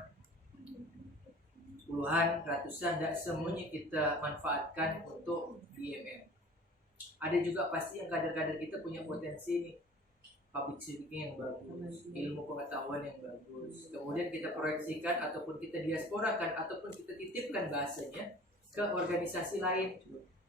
puluhan, ratusan, tidak semuanya kita manfaatkan untuk di IMF. Ada juga pasti yang kader-kader kita punya potensi nih, public speaking yang bagus, ilmu pengetahuan yang bagus. Kemudian kita proyeksikan ataupun kita diasporakan ataupun kita titipkan bahasanya ke organisasi lain,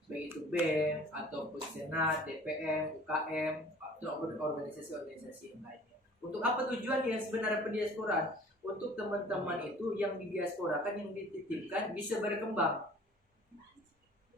baik itu BEM ataupun Senat, DPM, UKM ataupun organisasi-organisasi yang lainnya. Untuk apa tujuannya sebenarnya pendiasporaan? Untuk teman-teman itu yang didiasporakan, yang dititipkan bisa berkembang.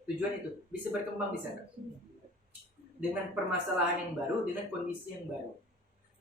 Tujuan itu bisa berkembang di sana dengan permasalahan yang baru, dengan kondisi yang baru.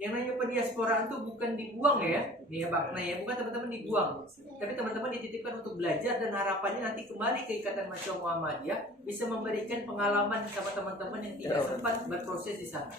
Yang namanya pendiasporaan itu bukan dibuang ya, nih ya Pak, bukan teman-teman dibuang, tapi teman-teman dititipkan untuk belajar dan harapannya nanti kembali ke Ikatan Mahasiswa Muhammadiyah bisa memberikan pengalaman sama teman-teman yang tidak sempat berproses di sana.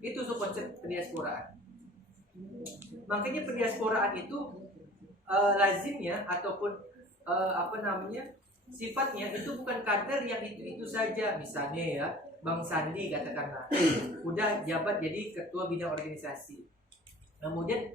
Itu konsep pendiasporaan. Makanya pendiasporaan itu lazimnya ataupun sifatnya itu bukan kader yang itu saja. Misalnya ya Bang Sandi katakanlah udah jabat jadi ketua bidang organisasi, kemudian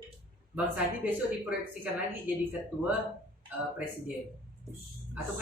Bang Sandi besok diproyeksikan lagi jadi ketua presiden atau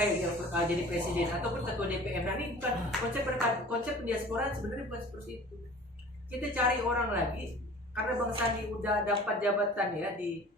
jadi presiden ataupun ketua DPM. Nah ini bukan konsep pendiasporaan, sebenarnya bukan seperti itu. Kita cari orang lagi karena Bang Sandi udah dapat jabatan ya di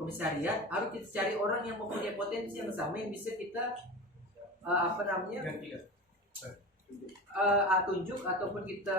komisariat, harus kita cari orang yang mempunyai potensi yang sama yang bisa kita tunjuk ataupun kita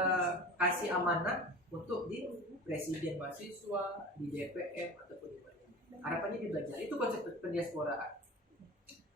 kasih amanah untuk di presiden mahasiswa, di DPM ataupun di mana. Harapannya dia belajar. Itu konsep pendiasporaan.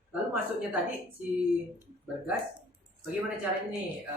Lalu masuknya tadi si Bergas, bagaimana caranya nih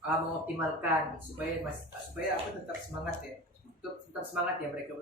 mengoptimalkan supaya tetap semangat ya. Tetap semangat ya mereka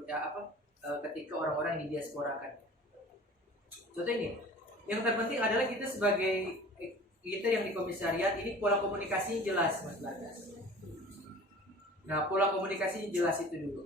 ketika orang-orang di diasporakan. Contoh ini, yang terpenting adalah kita sebagai yang di komisariat ini pola komunikasinya jelas, Mas Bagas. Nah, pola komunikasinya jelas itu dulu.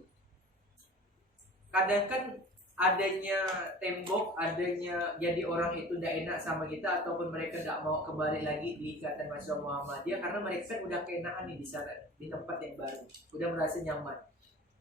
Kadang kan adanya tembok, adanya jadi orang itu tidak enak sama kita ataupun mereka tidak mau kembali lagi di Ikatan Mahasiswa Muhammadiyah karena mereka kan udah keenaan nih di sana, di tempat yang baru, udah merasa nyaman.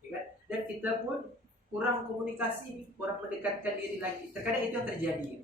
Ya kan? Dan kita pun kurang komunikasi, kurang mendekatkan diri lagi. Terkadang itu yang terjadi.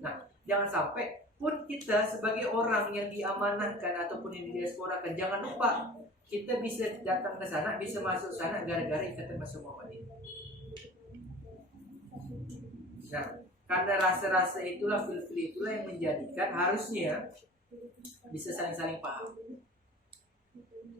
Nah, jangan sampai pun kita sebagai orang yang diamanahkan ataupun yang didiasporakan, jangan lupa kita bisa datang ke sana, bisa masuk sana gara-gara Ikatan Mahasiswa Muhammadiyah. Nah, karena rasa-rasa itulah, feel-feel itulah yang menjadikan harusnya bisa saling-saling paham.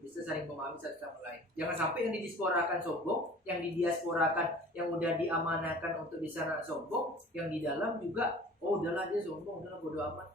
Bisa saling memahami satu sama lain. Jangan sampai yang didiasporakan sombong, yang didiasporakan yang udah diamanahkan untuk di sana sombong, yang di dalam juga udahlah dia sombong, udahlah bodo amat.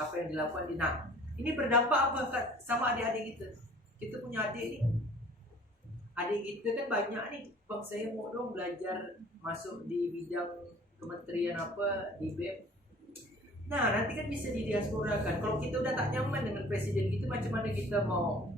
Apa yang dilakukan di ini berdampak apa sama adik-adik kita? Kita punya adik nih. Adik kita kan banyak nih. Bang, saya mau dong belajar masuk di bidang kementerian apa di BEM. Nah, nanti kan bisa didiasporakan. Kalau kita udah tak nyaman dengan presiden kita, macam mana kita mau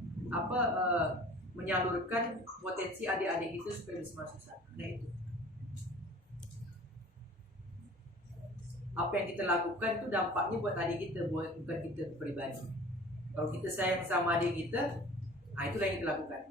menyalurkan potensi adik-adik itu supaya bisa masuk sana. Nah itu apa yang kita lakukan itu dampaknya buat adik kita, bukan kita pribadi. Kalau kita sayang sama adik kita, nah itulah yang kita lakukan.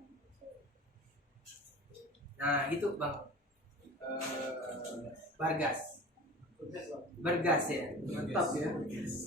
Nah itu Bang Bergas ya, mantap ya,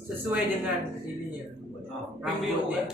sesuai dengan ininya, rambutnya.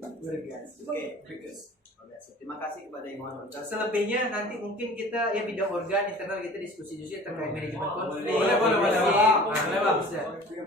Bergas. Oke, Bergas. Terima kasih kepada Imawan Organ. Selebihnya nanti mungkin kita ya bidang organ internal kita diskusi-diskusi terkait manajemen konflik. Boleh, boleh, Bang. Bisa.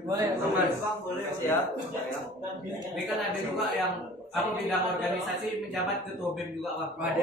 Boleh, Aman. Boleh siap. Ini kan ada juga yang apa bidang organisasi menjabat ketua BEM juga, Bang. Ada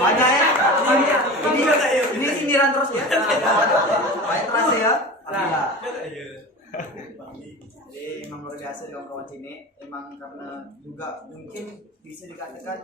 Ada ya. Ini sindiran terus ya. Baik terasa ya. Jadi emang luar biasa di kawan sini. Emang karena juga mungkin bisa dikatakan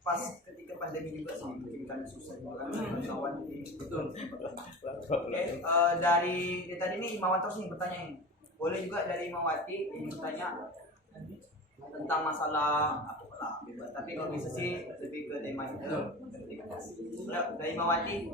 pas ketika pandemi juga sih mungkin kan susah juga kan kawan ini. Betul. Oke, dari tadi nih Imawan terus nih bertanya. Boleh juga dari Imawati ini bertanya tentang masalah apa lah bebas. Tapi kalau bisa sih lebih ke tema itu. Dari Imawati.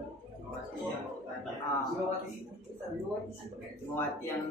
Imawati yang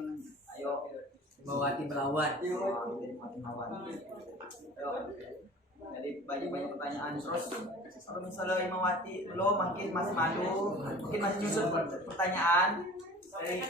ayo Mewati melawan. Jadi banyak pertanyaan terus kalau misalnya Imawati lo mungkin masih malu, mungkin masih nyusun pertanyaan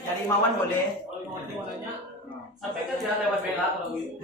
dari Imawan boleh. Kalau mau tanya, sampai kan jangan lewat WA kalau gitu.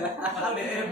Atau DM.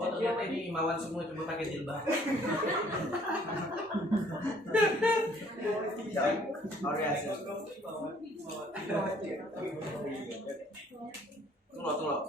Oh ternyata ini imawan semua cuma pakai jilbab.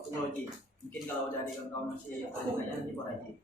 Tunggu Ji. Mungkin kalau udah di kawan masih pertanyaan nanti buat Ji.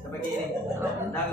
Sampai gini. Nah,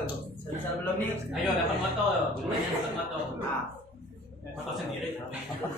misal belum nih. Ayo dapat moto, lumayan dapat moto. Ah, Moto sendiri. Dapat moto.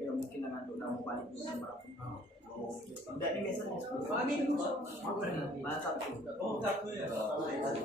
Ya mungkin dengan tamu balik udah ini biasanya mantap tuh.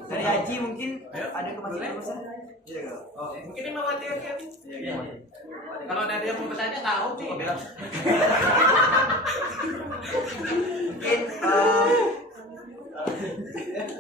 Dari Haji mungkin ada kemasukan pesan? Iya enggak? Mungkin ini mau mati aja. Iya. Kalau ada yang mau bertanya tahu cukup bilang. Mungkin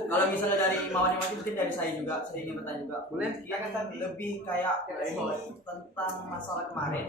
kalau misalnya dari Imawan mungkin dari saya juga, saya ingin bertanya juga. Boleh? Lebih kayak tentang masalah kemarin.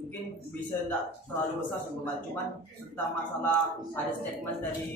Mungkin bisa tidak terlalu besar sebenarnya, cuman tentang masalah ada statement dari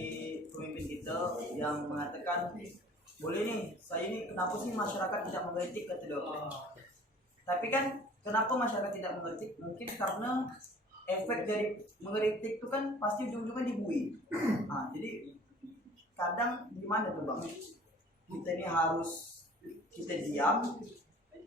pemimpin kita yang mengatakan boleh nih, saya ini kenapa sih masyarakat tidak mengkritik kata dia. Tapi kan kenapa masyarakat tidak mengkritik? Mungkin karena efek dari mengkritik itu kan pasti ujung-ujungnya dibui. Nah, jadi kadang gimana tuh bang? Kita ini harus kita diam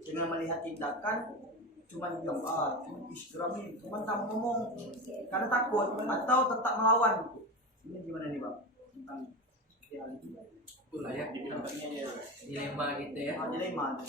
dengan melihat tindakan, cuman diam cuma istirahat nih, cuman tak ngomong karena takut atau tetap melawan. Ini gimana nih bang tentang hal itu? Itulah ya dilema gitu ya. Dilema.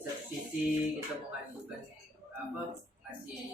Satu sisi kita mengajukan apa ngasih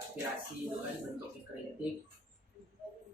aspirasi itu kan bentuknya kritik,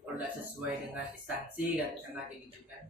kalau tidak sesuai dengan instansi katakanlah kayak gitu kan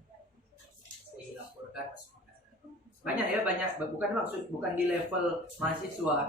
dilaporkan masuk banyak ya, banyak bukan di level mahasiswa.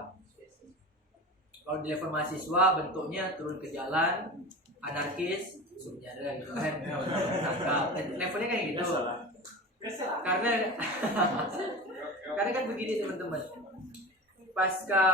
Kalau di level mahasiswa bentuknya turun ke jalan anarkis sebenarnya gitu kan tangkap levelnya kayak gitu karena kan begini teman-teman, pasca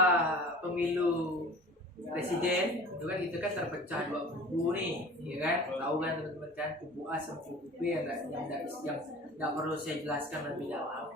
pemilu presiden itu kan kita kan terpecah dua kubu nih, ya kan? Tahu kan teman-teman kan, kubu A sama kubu B yang nggak perlu saya jelaskan lebih dalam.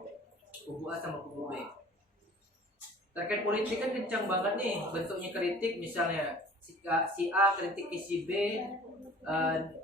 Kubu A sama kubu B. Terkait politik kan kencang banget nih bentuknya kritik, misalnya si A kritik ke si B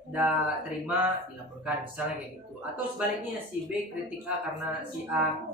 nggak terima dilaporkan misalnya kayak gitu, atau sebaliknya si B kritik A karena si A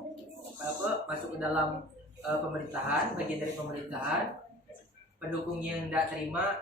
masuk ke dalam pemerintahan, bagian dari pemerintahan, pendukung yang tidak terima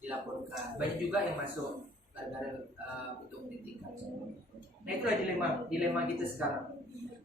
dilaporkan. Banyak juga yang masuk gara-gara bentuk kritikan. Nah itulah dilema kita sekarang.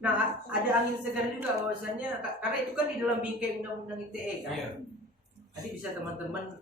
Nah ada angin segar juga bahwasannya karena itu kan di dalam bingkai undang-undang ITE kan. Iya. Nanti bisa teman-teman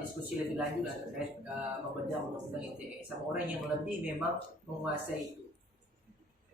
diskusi lebih lanjut lah terkait membedah undang-undang ITE sama orang yang lebih memang menguasai itu.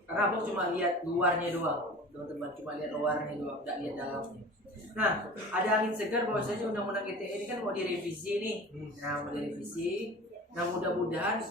Karena abang cuma lihat luarnya doang, teman-teman cuma lihat luarnya doang, tidak lihat dalamnya. Nah, ada angin segar bahwasanya undang-undang ITE ini kan mau direvisi nih. Nah, mau direvisi. Nah, mudah-mudahan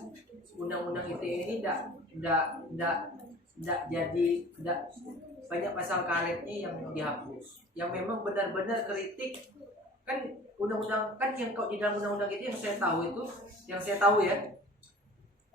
undang-undang ITE ini tidak banyak pasal karetnya yang dihapus. Yang memang benar-benar kritik kan undang-undang kan yang kau di dalam undang-undang itu yang saya tahu ya.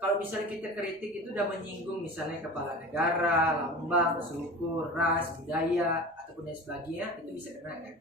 Kalau misalnya kita kritik itu udah menyinggung misalnya kepala negara, lambang, suku, ras, budaya ataupun yang sebagainya itu bisa kena kan.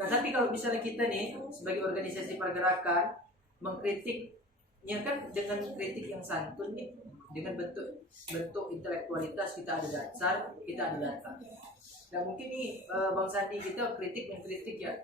Nah tapi kalau misalnya kita nih sebagai organisasi pergerakan mengkritiknya kan dengan kritik yang santun nih, dengan bentuk intelektualitas, kita ada dasar, kita ada data. Nah mungkin nih Bang Sandi kita mengkritik ya,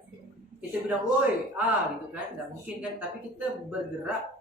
kita bilang woi gitu kan, nggak mungkin kan, tapi kita bergerak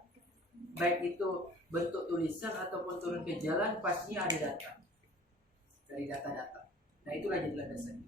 baik itu bentuk tulisan ataupun turun ke jalan pastinya ada data dari data-data. Nah itulah jadi landasan.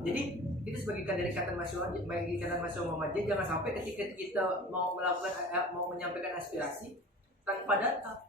Jadi kita sebagai kader Ikatan Mahasiswa Muhammadiyah jangan sampai ketika kita mau menyampaikan aspirasi tanpa data,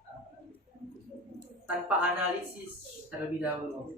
tanpa analisis terlebih dahulu.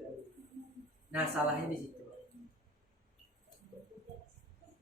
Nah salahnya di situ.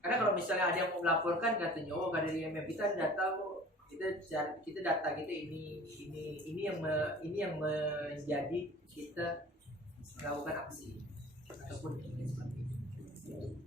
Karena kalau misalnya ada yang mau melaporkan katanya, oh kader IMM kita ada data kok, kita data kita ini yang menjadi kita melakukan aksi ataupun seperti itu.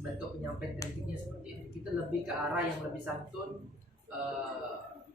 Bentuk penyampaian kritiknya seperti itu. Kita lebih ke arah yang lebih santun,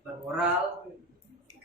bermoral,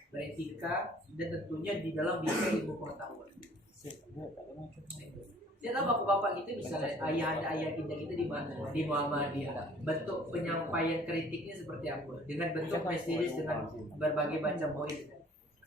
beretika, dan tentunya di dalam bingkai ilmu pengetahuan. Saya tahu bapak-bapak kita misalnya ayah kita di Muhammadiyah, bentuk penyampaian kritiknya seperti apa, dengan bentuk prestiris, dengan berbagai macam poin.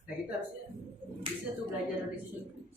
Nah kita harusnya bisa tuh belajar dari situ.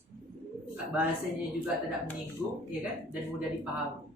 Bahasanya juga tidak menyinggung, ya kan, dan mudah dipahami.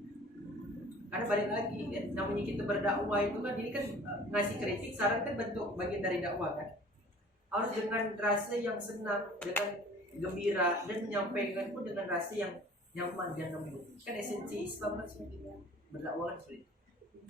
Karena balik lagi kan, namanya kita berdakwah itu kan, ini kan ngasih kritik, saran kan bentuk bagian dari dakwah kan. Harus dengan rasa yang senang, dengan gembira, dan menyampaikan pun dengan rasa yang nyaman dan lembut. Kan esensi Islam kan seperti itu, berdakwah kan seperti itu.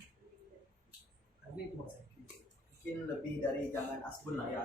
Itu maksudnya. Mungkin lebih dari jangan asbun lah ya,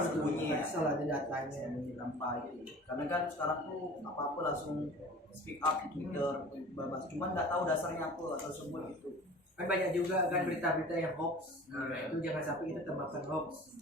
sembunyi salah ada datanya, sembunyi tanpa gitu. Karena kan sekarang tuh apa-apa langsung speak up di Twitter, bebas. Cuman nggak tahu dasarnya apa atau semua gitu. Kan banyak juga kan berita-berita yang hoax. Nah itu jangan sampai kita termakan hoax.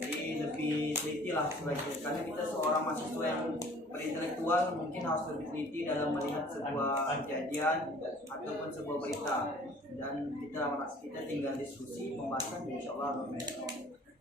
Jadi lebih teliti lah sebaiknya, karena kita seorang mahasiswa yang berintelektual mungkin harus lebih teliti dalam melihat sebuah kejadian ataupun sebuah berita, dan kita tinggal diskusi pembahasan, insya Allah.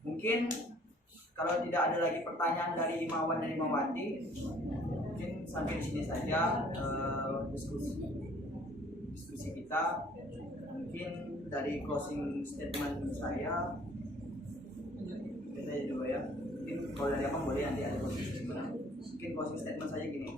Mungkin kalau tidak ada lagi pertanyaan dari Imawan dan Imawati, mungkin sampai di sini saja diskusi kita. Mungkin dari closing statement saya juga ya, mungkin kalau dari Abang boleh nanti ada closing statement. Mungkin closing statement saya gini,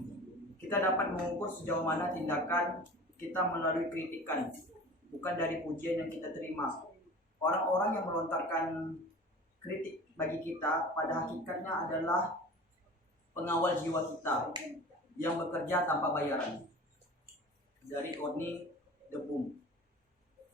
kita dapat mengukur sejauh mana tindakan kita melalui kritikan, bukan dari pujian yang kita terima. Orang-orang yang melontarkan kritik bagi kita pada hakikatnya adalah pengawal jiwa kita yang bekerja tanpa bayaran. Dari Oni The Boom.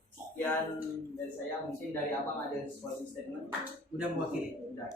Sekian dari saya, mungkin dari Abang ada closing statement. Udah mewakili. Udah.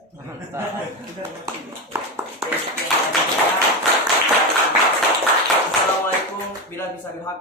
Assalamualaikum bila bisa bihak.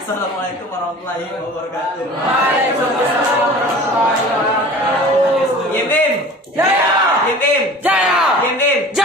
Assalamualaikum warahmatullahi wabarakatuh. Waalaikumsalam warahmatullahi wabarakatuh. Yemim Jaya! Yemim Jaya! Yemim